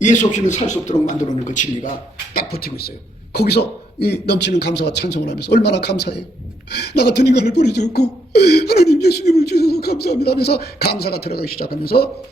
예수 없이는 살 수 없도록 만들어놓은 그 진리가 딱 버티고 있어요. 거기서 이 넘치는 감사와 찬송을 하면서 얼마나 감사해요. 나 같은 인간을 버리지 않고 하나님 예수님을 주셔서 감사합니다 하면서 감사가 들어가기 시작하면서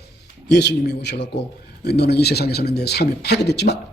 예수님이 오셔갖고 너는 이 세상에서는 이제 삶이 파괴됐지만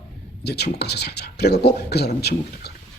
이제 천국 가서 살자. 그래갖고 그 사람은 천국 들어가는 거예요.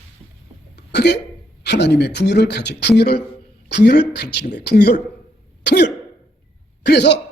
그게 하나님의 궁유를 가르치는 거예요. 궁율. 그래서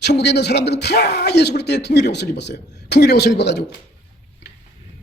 천국에 있는 사람들은 다 예수 그리스도의 궁율의 옷을 입었어요. 궁율의 옷을 입어가지고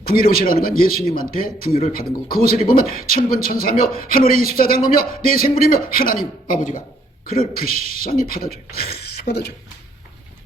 궁율의 옷이라는 건 예수님한테 궁율을 받은 거고 그 옷을 입으면 천군 천사며 하늘의 24장로며 내 생물이며 하나님 아버지가 그를 불쌍히 받아줘요.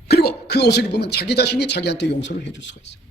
그리고 그 옷을 입으면 자기 자신이 자기한테 용서를 해줄 수가 있어요.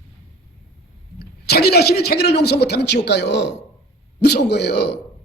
자기 자신이 자기를 용서 못하면 지옥 가요. 무서운 거예요.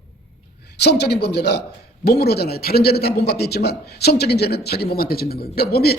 성적인 범죄가 몸으로 하잖아요. 다른 죄는 다 몸 밖에 있지만 성적인 죄는 자기 몸한테 짓는 거예요. 그러니까 몸이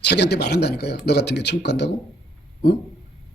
자기한테 말한다니까요. 너 같은 게 천국 간다고?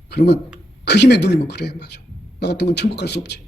그러면 그 힘에 눌리면 그래 맞아. 나 같은 건 천국 갈 수 없지.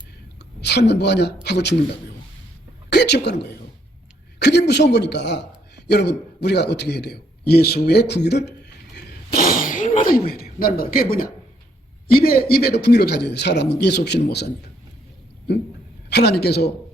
살면 뭐하냐 하고 죽는다고요. 그게 지옥 가는 거예요. 그게 무서운 거니까 여러분 우리가 어떻게 해야 돼요? 예수의 궁유를 날마다 입어야 돼요. 날마다. 그게 뭐냐? 입에도 궁유를 가져야 돼요. 사람은 예수 없이는 못 삽니다. 응? 하나님께서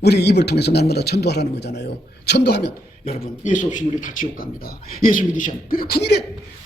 우리 입을 통해서 날마다 전도하라는 거잖아요. 전도하면 여러분 예수 없이는 우리 다 지옥 갑니다. 예수 믿으시면 그러니까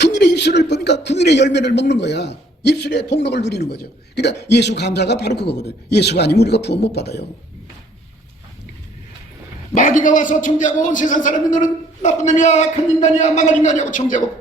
궁율의 입술을 보니까 궁율의 열매를 먹는 거야. 입술의 복록을 누리는 거죠. 그러니까 예수 감사가 바로 그거거든. 예수가 아니면 우리가 구원 못 받아요. 마귀가 와서 정죄하고 온 세상 사람이 너는 나쁜 놈이야, 악한 인간이야, 망할 인간이라고 정죄하고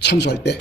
참수할 때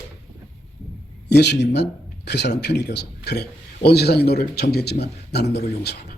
예수님만 그 사람 편이 이겨서 그래 온 세상이 너를 정죄했지만 나는 너를 용서하나.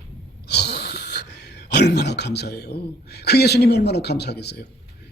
얼마나 감사해요. 그 예수님이 얼마나 감사하겠어요.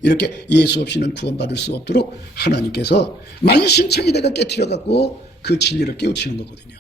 이렇게 예수 없이는 구원받을 수 없도록 하나님께서 만신창이 내가 깨트려 갖고 그 진리를 깨우치는 거거든요.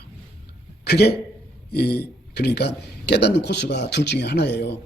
그게 그러니까 깨닫는 코스가 둘 중에 하나예요.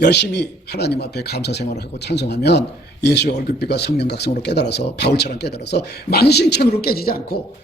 열심히 하나님 앞에 감사 생활을 하고 찬송하면 예수의 얼굴빛과 성령 각성으로 깨달아서 바울처럼 깨달아서 만신창으로 깨지지 않고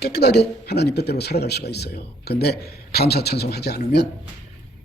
깨끗하게 하나님 뜻대로 살아갈 수가 있어요. 그런데 감사 찬송하지 않으면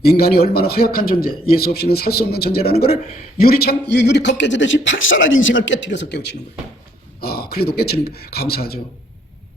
인간이 얼마나 허약한 존재, 예수 없이는 살 수 없는 존재라는 것을 유리컵 깨지듯이 박살나게 인생을 깨트려서 깨우치는 거예요. 아, 그래도 깨치는 거 감사하죠.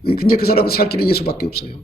근데 그 사람은 살 길은 예수밖에 없어요.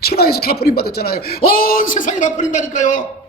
천하에서 다 버림받았잖아요. 온 세상이 다 버린다니까요.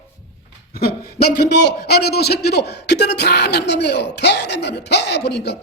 남편도 아내도 새끼도 그때는 다 남남이에요. 다 버리니까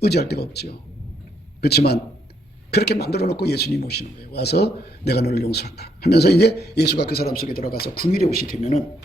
의지할 데가 없죠. 그렇지만 그렇게 만들어 놓고 예수님 오시는 거예요. 와서 내가 너를 용서한다 하면서 이제 예수가 그 사람 속에 들어가서 궁율의 옷이 되면은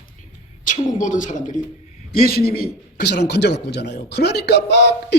천국 모든 사람들이 예수님이 그 사람 건져 갖고 오잖아요. 그러니까 막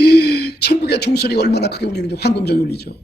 천국의 종소리가 얼마나 크게 울리는지 황금종이 울리죠.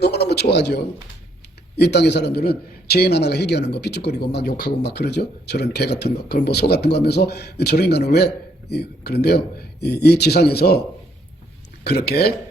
너무너무 좋아하죠. 이 땅의 사람들은 죄인 하나가 회개하는 거 삐죽거리고 막 욕하고 막 그러죠. 저런 개 같은 거, 그런 뭐 소 같은 거 하면서 저런 인간을 왜 그런데요. 이 지상에서 그렇게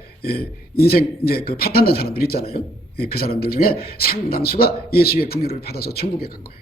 인생 이제 그 파탄난 사람들 있잖아요. 그 사람들 중에 상당수가 예수의 긍휼을 받아서 천국에 간 거예요.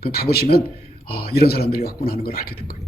그 가보시면 이런 사람들이 왔구나 하는 걸 알게 된 거예요.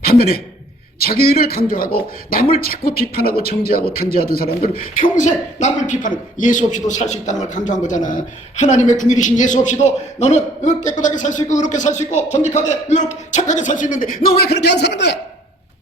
반면에 자기 의를 강조하고 남을 자꾸 비판하고 정죄하고 단죄하던 사람들은 평생 남을 비판하고 예수 없이도 살 수 있다는 걸 강조한 거잖아. 하나님의 긍휼이신 예수 없이도 너는 깨끗하게 살 수 있고 의롭게 살 수 있고 정직하게 의롭게 착하게 살 수 있는데 너 왜 그렇게 안 사는 거야?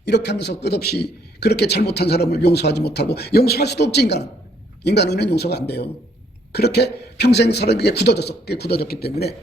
이렇게 하면서 끝없이 그렇게 잘못한 사람을 용서하지 못하고 용서할 수도 없지. 인간은 용서가 안 돼요. 그렇게 평생 살아 그게 굳어졌어. 그게 굳어졌기 때문에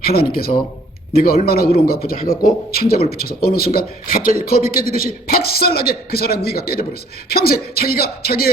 하나님께서 네가 얼마나 의로운가 보자 해갖고 천적을 붙여서 어느 순간 갑자기 겁이 깨지듯이 박살나게 그 사람 의가 깨져버렸어. 평생 자기가 자기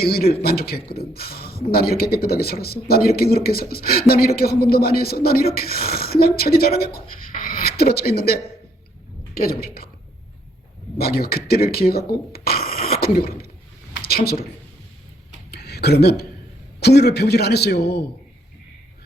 의를 만족했거든. 난 이렇게 깨끗하게 살았어. 난 이렇게 의롭게 살았어. 난 이렇게 헌금도 많이 했어. 난 이렇게 그냥 자기 자랑했고 들어차 있는데 깨져버렸다고. 마귀가 그때를 기회갖고 공격을 합니다. 참소를 해요. 그러면 긍휼을 배우질 않았어요.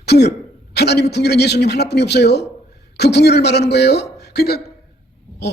긍휼. 하나님의 긍휼은 예수님 하나뿐이 없어요. 그 긍휼을 말하는 거예요. 그러니까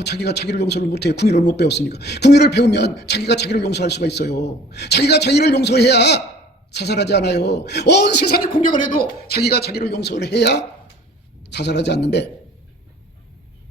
자기가 자기를 용서를 못해요. 긍휼을 못 배웠으니까. 긍휼을 배우면 자기가 자기를 용서할 수가 있어요. 자기가 자기를 용서해야 자살하지 않아요. 온 세상이 공격을 해도 자기가 자기를 용서를 해야 자살하지 않는데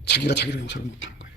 자기가 자기를 용서를 못하는 거예요.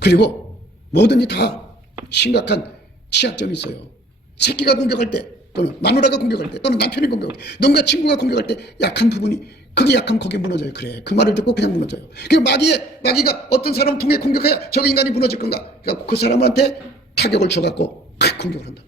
그리고 뭐든지 다 심각한 취약점이 있어요. 새끼가 공격할 때 또는 마누라가 공격할 때 또는 남편이 공격할 때 누군가 친구가 공격할 때 약한 부분이 그게 약하면 거기에 무너져요. 그래 그 말을 듣고 그냥 무너져요. 그 마귀가 어떤 사람을 통해 공격해야 저 인간이 무너질 건가. 그러니까 그 사람한테 타격을 줘갖고 공격을 한다.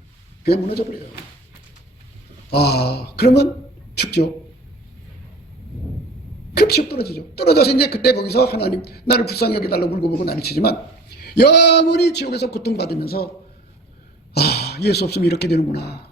그냥 무너져 버려요. 그러면 죽죠. 급식 떨어지죠. 떨어져서 이제 그때 거기서 하나님 나를 불쌍히 여겨달라고 울고불고 난리치지만 영원히 지옥에서 고통받으면서 예수 없으면 이렇게 되는구나.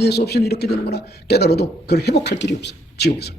예수 없으면 이렇게 되는구나. 깨달아도 그걸 회복할 길이 없어요. 지옥에서.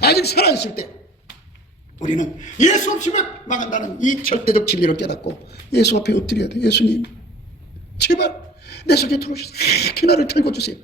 아직 살아있을 때 우리는 예수 없으면 망한다는 이 절대적 진리를 깨닫고 예수 앞에 엎드려야 돼. 예수님 제발 내 속에 들어오셔서 하얗게 나를 털고주세요.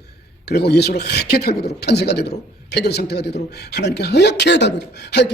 그리고 예수를 하얗게 달구도록 탄세가 되도록 백열 상태가 되도록 하나님께 하얗게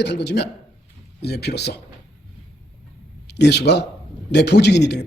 달궈지면 이제 비로소 예수가 내 보증인이 돼요.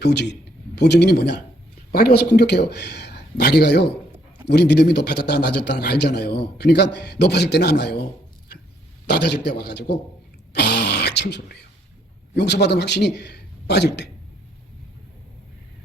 보증인이 뭐냐. 마귀 와서 공격해요. 마귀가요 우리 믿음이 높아졌다 낮았다는 거 알잖아요. 그러니까 높아질 때는 안 와요. 낮아질 때 와가지고 참소를 해요. 용서받은 확신이 빠질 때.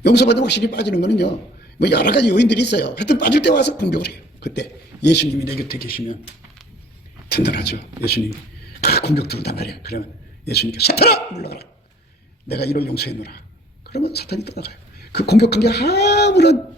용서받은 확신이 빠지는 거는요 뭐 여러 가지 요인들이 있어요. 하여튼 빠질 때 와서 공격을 해요. 그때 예수님이 내 곁에 계시면 든든하죠. 예수님이 공격 들어온단 말이야. 그러면 예수님께 사탄아 물러가라. 내가 이를 용서해놓으라. 그러면 사탄이 떠나가요. 그 공격한 게 아무런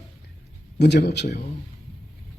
문제가 없어요.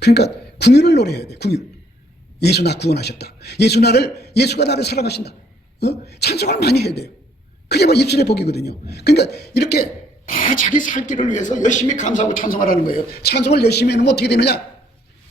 그러니까 긍휼을 노래해야 돼. 긍휼. 예수 나 구원하셨다. 예수가 나를 사랑하신다. 찬송을 많이 해야 돼요. 그게 뭐 입술의 복이거든요. 그러니까 이렇게 다 자기 살 길을 위해서 열심히 감사하고 찬송하라는 거예요. 찬송을 열심히 해놓으면 어떻게 되느냐?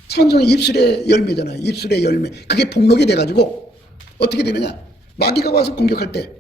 찬송이 입술의 열매잖아요. 입술의 열매. 그게 복록이 돼가지고 어떻게 되느냐? 마귀가 와서 공격할 때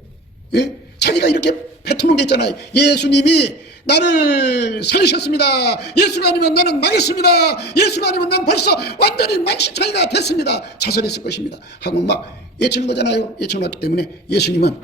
자기가 이렇게 뱉어놓은 게 있잖아요. 예수님이 나를 살리셨습니다. 예수가 아니면 나는 망했습니다. 예수가 아니면 난 벌써 완전히 만신창이가 됐습니다. 자살했을 것입니다. 하고 막 예치는 거잖아요. 예쳐놨기 때문에 예수님은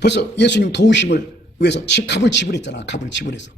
벌써 예수님 도우심을 위해서 값을 지불했잖아. 값을 지불해서.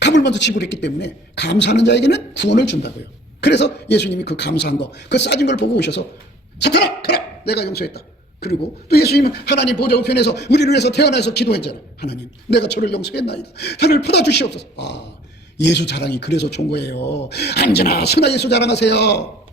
값을 먼저 지불했기 때문에 감사하는 자에게는 구원을 준다고요. 그래서 예수님이 그 감사한 거, 그 싸진 걸 보고 오셔서 사탄아 가라! 내가 용서했다. 그리고 또 예수님은 하나님 보좌 우편에서 우리를 위해서 태어나서 기도했잖아요. 하나님 내가 저를 용서했나이다. 저를 받아주시옵소서. 예수 자랑이 그래서 좋은 거예요. 언제나 선한 예수 자랑하세요.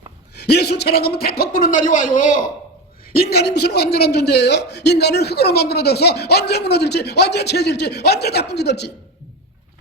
예수 자랑하면 다 덕보는 날이 와요. 인간이 무슨 완전한 존재예요? 인간을 흙으로 만들어져서 언제 무너질지, 언제 죄질지, 언제 나쁜 짓 할지,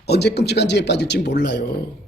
언제 끔찍한 죄에 빠질지 몰라요.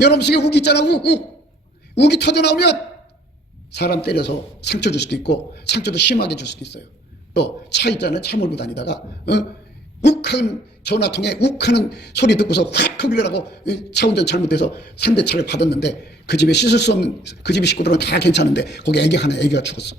여러분 속에 욱이 있잖아. 욱이 터져나오면 사람 때려서 상처 줄 수도 있고 상처도 심하게 줄 수도 있어요. 또 차 있잖아요. 차 몰고 다니다가 욱하는 전화통에 욱하는 소리 듣고서 확 흡일하고 차 운전 잘못해서 상대차를 받았는데 그 집에 씻을 수 없는 그 집의 식구들은 다 괜찮은데 거기 애기가 죽었어.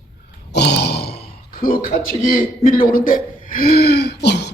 그 가책이 밀려오는데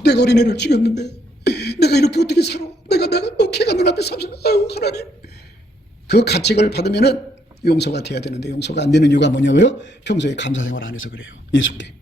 내가 어린애를 죽였는데 내가 이렇게 어떻게 살아. 내가 걔가 눈앞에 삼십 하나님. 그 가책을 받으면은 용서가 돼야 되는데 용서가 안 되는 이유가 뭐냐고요? 평소에 감사 생활 안 해서 그래요. 예수께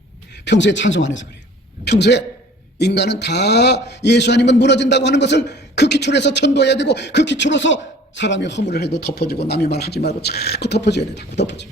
평소에 찬송 안 해서 그래요. 평소에 인간은 다 예수 아니면 무너진다고 하는 것을 그 기초로 해서 전도해야 되고, 그 기초로서 사람이 허물을 해도 덮어주고, 남의 말 하지 말고 자꾸 덮어줘야 돼. 자꾸 덮어줘.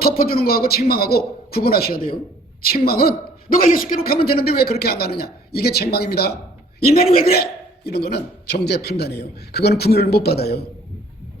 덮어주는 거하고 책망하고 구분하셔야 돼요. 책망은 너가 예수께로 가면 되는데 왜 그렇게 안 가느냐, 이게 책망입니다. 인간은 왜 그래? 이런 거는 정죄 판단이에요. 그거는 궁유를 못 받아요.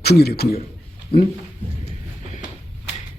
궁유래, 궁유. 응?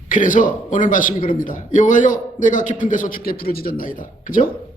그래서 오늘 말씀이 그럽니다. 여호와여, 내가 깊은 데서 주께 부르짖었나이다. 그죠?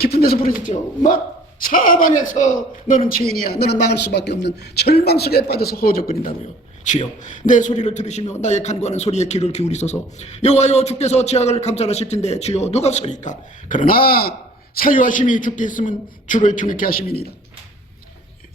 깊은 데서 부르짖죠. 막 사방에서 너는 죄인이야, 너는 망할 수밖에 없는 절망 속에 빠져서 허우적거린다고요. 주여, 내 소리를 들으시며 나의 간구하는 소리에 귀를 기울이소서. 여호와여, 주께서 죄악을 감찰하실 텐데 주여 누가 없으리까? 그러나 사유하심이 주께 있으면 주를 경외케 하심이니라.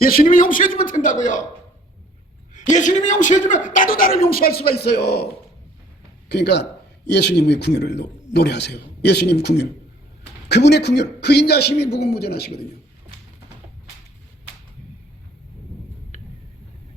예수님이 용서해주면 된다고요. 예수님이 용서해주면 나도 나를 용서할 수가 있어요. 그러니까 예수님의 궁유를 노래하세요. 예수님 궁유, 그분의 궁유, 그 인자심이 무궁무진하시거든요.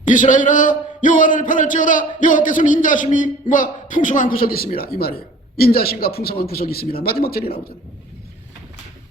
이스라엘아, 여호와를 바랄지어다. 여호와께서는 인자심과 풍성한 구석이 있습니다. 이 말이에요. 인자심과 풍성한 구석이 있습니다. 마지막 절이 나오잖아요.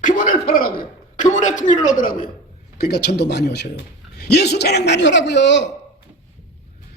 그분을 바라라고요. 그분의 궁유를 얻으라고요. 그러니까 전도 많이 오셔요. 예수 자랑 많이 하라고요.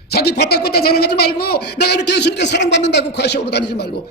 자기 바닥바닥 자랑하지 말고, 내가 이렇게 예수님께 사랑받는다고 과시하고 다니지 말고,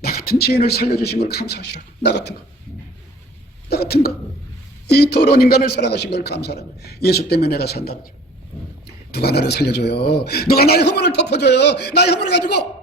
나 같은 죄인을 살려주신 걸 감사하시라고. 나 같은 거, 나 같은 거, 이 더러운 인간을 사랑하신 걸 감사하라고. 예수 때문에 내가 산다고. 누가 나를 살려줘요? 누가 나의 허물을 덮어줘요? 나의 허물을 가지고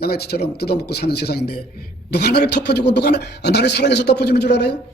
양아치처럼 뜯어먹고 사는 세상인데, 누가 나를 덮어주고, 누가 나를 사랑해서 덮어주는 줄 알아요?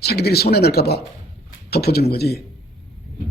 자기들이 손해낼까봐 덮어주는 거지,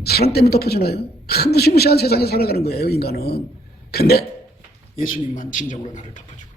사랑 때문에 덮어주나요? 무시무시한 세상에 살아가는 거예요, 인간은. 근데 예수님만 진정으로 나를 덮어주고,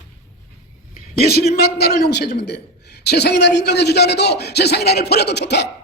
예수님만 나를 용서해주면 돼요. 세상이 나를 인정해주지 않아도, 세상이 나를 버려도 좋다,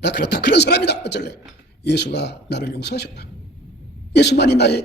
나 그렇다, 그런 사람이다, 어쩔래? 예수가 나를 용서하셨다. 예수만이 나의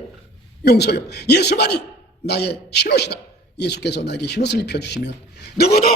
용서요, 예수만이 나의 신옷이다. 예수께서 나에게 신옷을 입혀주시면 누구도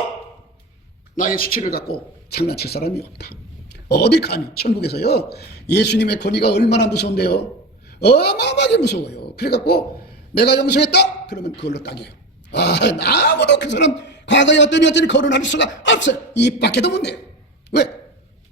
나의 수치를 갖고 장난칠 사람이 없다. 어디 감히, 천국에서요, 예수님의 권위가 얼마나 무서운데요. 어마어마하게 무서워요. 그래갖고 내가 용서했다 그러면 그걸로 딱이에요. 아무도 그 사람 과거에 어떤 여전히 거론할 수가 없어요. 입 밖에도 못 내요. 왜?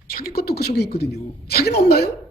자기 것도 그 속에 있거든요. 자기는 없나요?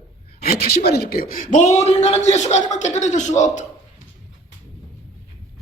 다시 말해줄게요. 모든 인간은 예수가 아니면 깨끗해질 수가 없다.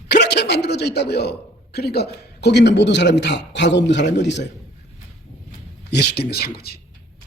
그렇게 만들어져 있다고요. 그러니까 거기 있는 모든 사람이 다 과거 없는 사람이 어디 있어요? 예수 때문에 산 거지.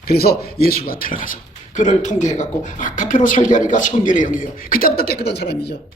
그래서 예수가 들어가서 그를 통제해갖고 아카페로 살게 하니까 성결의 영이에요. 그때부터 깨끗한 사람이죠.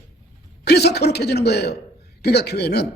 그래서 거룩해지는 거예요. 그러니까 교회는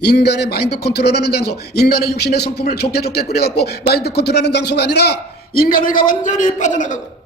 인간의 마인드 컨트롤하는 장소, 인간의 육신의 성품을 좋게 꾸려갖고 마인드 컨트롤하는 장소가 아니라, 인간의가 완전히 빠져나가고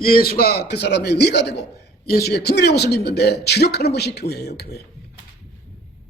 예수가 그 사람의 의가 되고 예수의 궁일의 옷을 입는데 주력하는 것이 교회예요. 교회.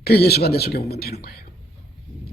그래서 예수가 내 속에 오면 되는 거예요.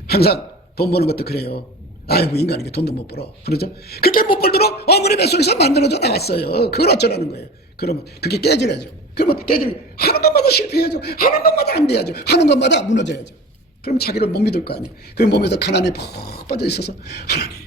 항상 돈 버는 것도 그래요. 아이고, 인간에게 돈도 못 벌어, 그러죠? 그렇게 못 벌도록 어머니 뱃속에서 만들어져 나왔어요. 그걸 어쩌라는 거예요. 그러면 그게 깨지려죠. 그러면 깨지는, 하는 것마다 실패해야죠. 하는 것마다 안 돼야죠. 하는 것마다 무너져야죠. 그럼 자기를 못 믿을 거 아니에요. 그럼 몸에서 가난에 푹 빠져 있어서, 하나님,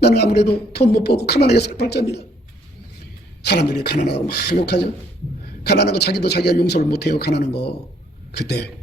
나는 아무래도 돈 못 벌고 가난하게 살 팔자입니다. 사람들이 가난하고 막 욕하죠. 가난한 거 자기도 자기가 용서를 못해요. 가난한 거. 그때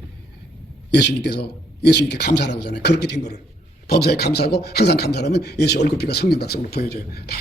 예수님께 감사하라고 하잖아요. 그렇게 된 거를. 범사에 감사하고 항상 감사하면 예수 얼굴빛과 성령각성으로 보여줘요. 다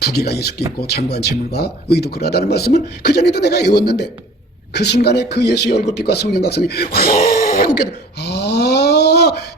부귀가 예수께 있고 장구한 재물과 의도 그러하다는 말씀을 그전에도 내가 외웠는데, 그 순간에 그 예수의 얼굴빛과 성령각성이 확 웃게 돼.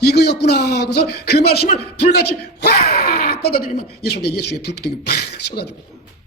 이거였구나 하고서 그 말씀을 불같이 확 받아들이면 이 속에 예수의 불기둥이 팍 서가지고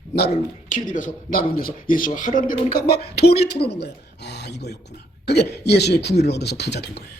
나를 길들여서 나를 얹어서 예수가 하라는 대로 오니까 막 돈이 들어오는 거야. 이거였구나. 그게 예수의 궁유를 얻어서 부자 된 거예요.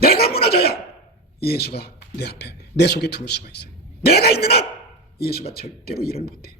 내가 무너져야 예수가 내 앞에, 내 속에 들어올 수가 있어요. 내가 있는 한 예수가 절대로 일을 못해.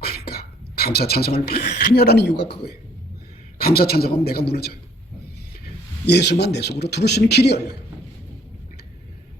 그러니까 감사 찬송을 많이 하라는 이유가 그거예요. 감사 찬송하면 내가 무너져요. 예수만 내 속으로 들어올 수 있는 길이 열려요.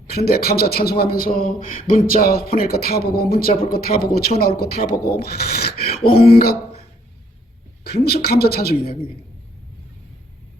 그런데 감사 찬송하면서 문자 보낼 거 다 보고, 문자 볼 거 다 보고, 전화 올 거 다 보고, 막 온갖, 그럼 무슨 감사 찬송이냐 그게.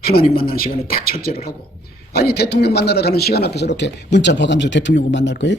하나님 만나는 시간에 딱 철제를 하고, 아니 대통령 만나러 가는 시간 앞에서 이렇게 문자 봐가면서 대통령을 만날 거예요?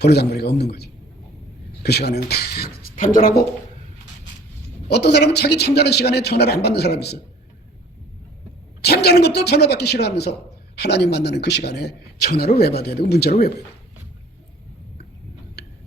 버르장머리가 없는 거지. 그 시간에는 딱 참전하고, 어떤 사람은 자기 참전의 시간에 전화를 안 받는 사람이 있어요. 잠자는 것도 전화 받기 싫어하면서 하나님 만나는 그 시간에 전화를 왜 받아야 되고 문자를 왜 받아야 되고.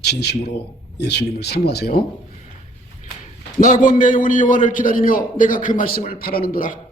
진심으로 예수님을 사모하세요. 나 곧 내 영혼이 여호와를 기다리며 내가 그 말씀을 바라는도다.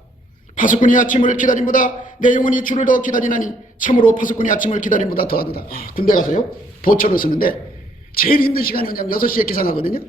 파수꾼이 아침을 기다림보다 내 영혼이 주를 더 기다리나니 참으로 파수꾼이 아침을 기다림보다 더하도다. 군대 가서요 보초를 쓰는데 제일 힘든 시간이 뭐냐면 6시에 기상하거든요.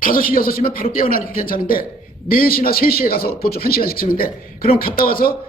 5시 6시면 바로 깨어나니까 괜찮은데 4시나 3시에 가서 보초 1시간씩 쓰는데, 그럼 갔다 와서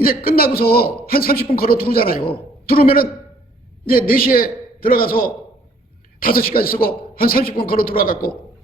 이제 끝나고서 한 30분 걸어 들어오잖아요. 들어오면은 이제 4시에 들어가서 5시까지 쓰고 한 30분 걸어 들어와갖고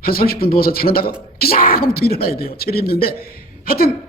한 30분 누워서 자는다가 기상 하면 또 일어나야 돼요. 제일 힘든데, 하여튼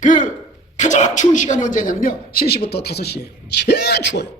그 가장 추운 시간이 언제냐면요 3시부터 5시예요. 제일 추워요.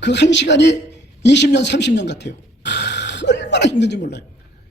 그 1시간이 20년 30년 같아요. 얼마나 힘든지 몰라요.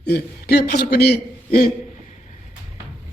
예, 그 파수꾼이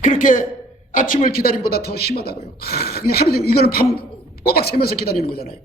그렇게 아침을 기다림보다 더 심하다고요. 그냥 하루 종일 이거는 밤 꼬박 새면서 기다리는 거잖아요.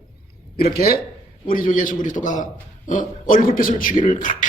이렇게 우리 주 예수 그리스도가 얼굴빛을 주기를 그렇게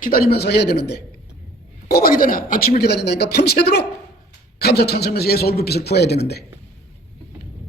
기다리면서 해야 되는데, 꼬박이잖아. 아침을 기다린다니까 밤새도록 감사 찬송하면서 예수 얼굴빛을 부어야 되는데,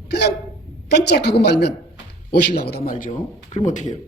그냥 깜짝하고 말면 오시려고 다 말죠. 그럼 어떻게 해요?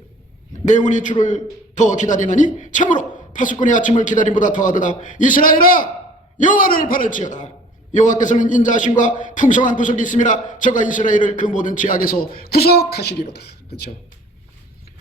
내 영혼이 주를 더 기다리나니 참으로 파수꾼의 아침을 기다림보다 더하도다. 이스라엘아 여호와를 바랄지어다. 여호와께서는 인자하심과 풍성한 구속이 있음이라 저가 이스라엘을 그 모든 죄악에서 구속하시리로다. 그렇죠?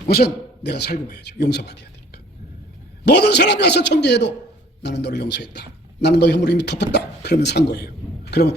우선 내가 살고 봐야죠. 용서받아야 되니까. 모든 사람이 와서 정죄해도 나는 너를 용서했다. 나는 너의 허물을 이미 덮었다. 그러면 산 거예요. 그러면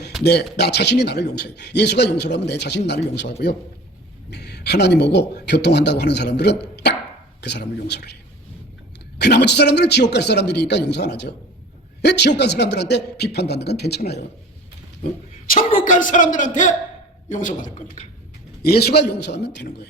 나 자신이 나를 용서해. 예수가 용서를 하면 내 자신이 나를 용서하고요. 하나님하고 교통한다고 하는 사람들은 딱 그 사람을 용서를 해요. 그 나머지 사람들은 지옥 갈 사람들이니까 용서 안 하죠. 지옥 간 사람들한테 비판받는 건 괜찮아요. 천국 갈 사람들한테 용서받을 거니까. 예수가 용서하면 되는 거예요.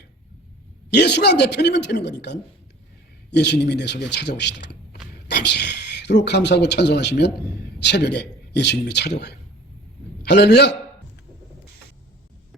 예수가 내 편이면 되는 거니까. 예수님이 내 속에 찾아오시도록 밤새도록 감사하고 찬송하시면 새벽에 예수님이 찾아와요. 할렐루야!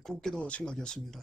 꿈깨도 생각이었습니다.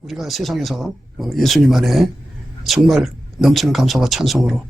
우리가 세상에서 예수님 안에 정말 넘치는 감사와 찬송으로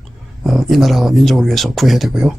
이 나라와 민족을 위해서 구해야 되고요.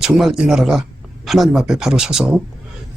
정말 이 나라가 하나님 앞에 바로 서서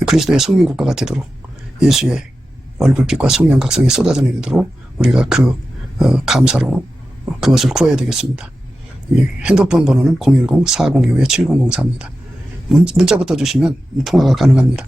그리스도의 성민국가가 되도록 예수의 얼굴빛과 성령 각성이 쏟아져 내리도록 우리가 그 감사로 그것을 구해야 되겠습니다. 핸드폰 번호는 010-4025-7004입니다. 문자부터 주시면 통화가 가능합니다.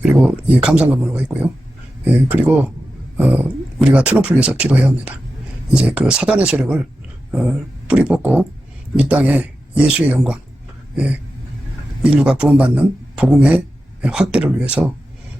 그리고 이 감사한 번호가 있고요. 그리고 우리가 트럼프를 위해서 기도해야 합니다. 이제 그 사단의 세력을 뿌리 뽑고 이 땅에 예수의 영광, 인류가 구원받는 복음의 확대를 위해서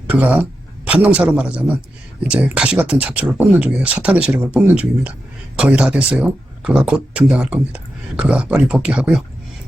그가 반농사로 말하자면 이제 가시 같은 잡초를 뽑는 중이에요. 사탄의 세력을 뽑는 중입니다. 거의 다 됐어요. 그가 곧 등장할 겁니다. 그가 빨리 복귀하고요.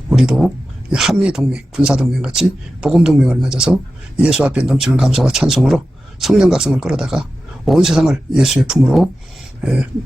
우리도 한미동맹, 군사동맹 같이 복음동맹을 맺어서 예수 앞에 넘치는 감사와 찬송으로 성령 각성을 끌어다가 온 세상을 예수의 품으로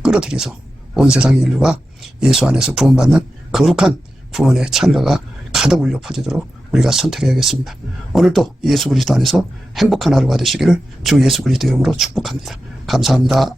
끌어들여서 온 세상의 인류가 예수 안에서 구원받는 거룩한 구원의 찬가가 가득 울려 퍼지도록 우리가 선택해야겠습니다. 오늘도 예수 그리스도 안에서 행복한 하루가 되시기를 주 예수 그리스도 이름으로 축복합니다. 감사합니다.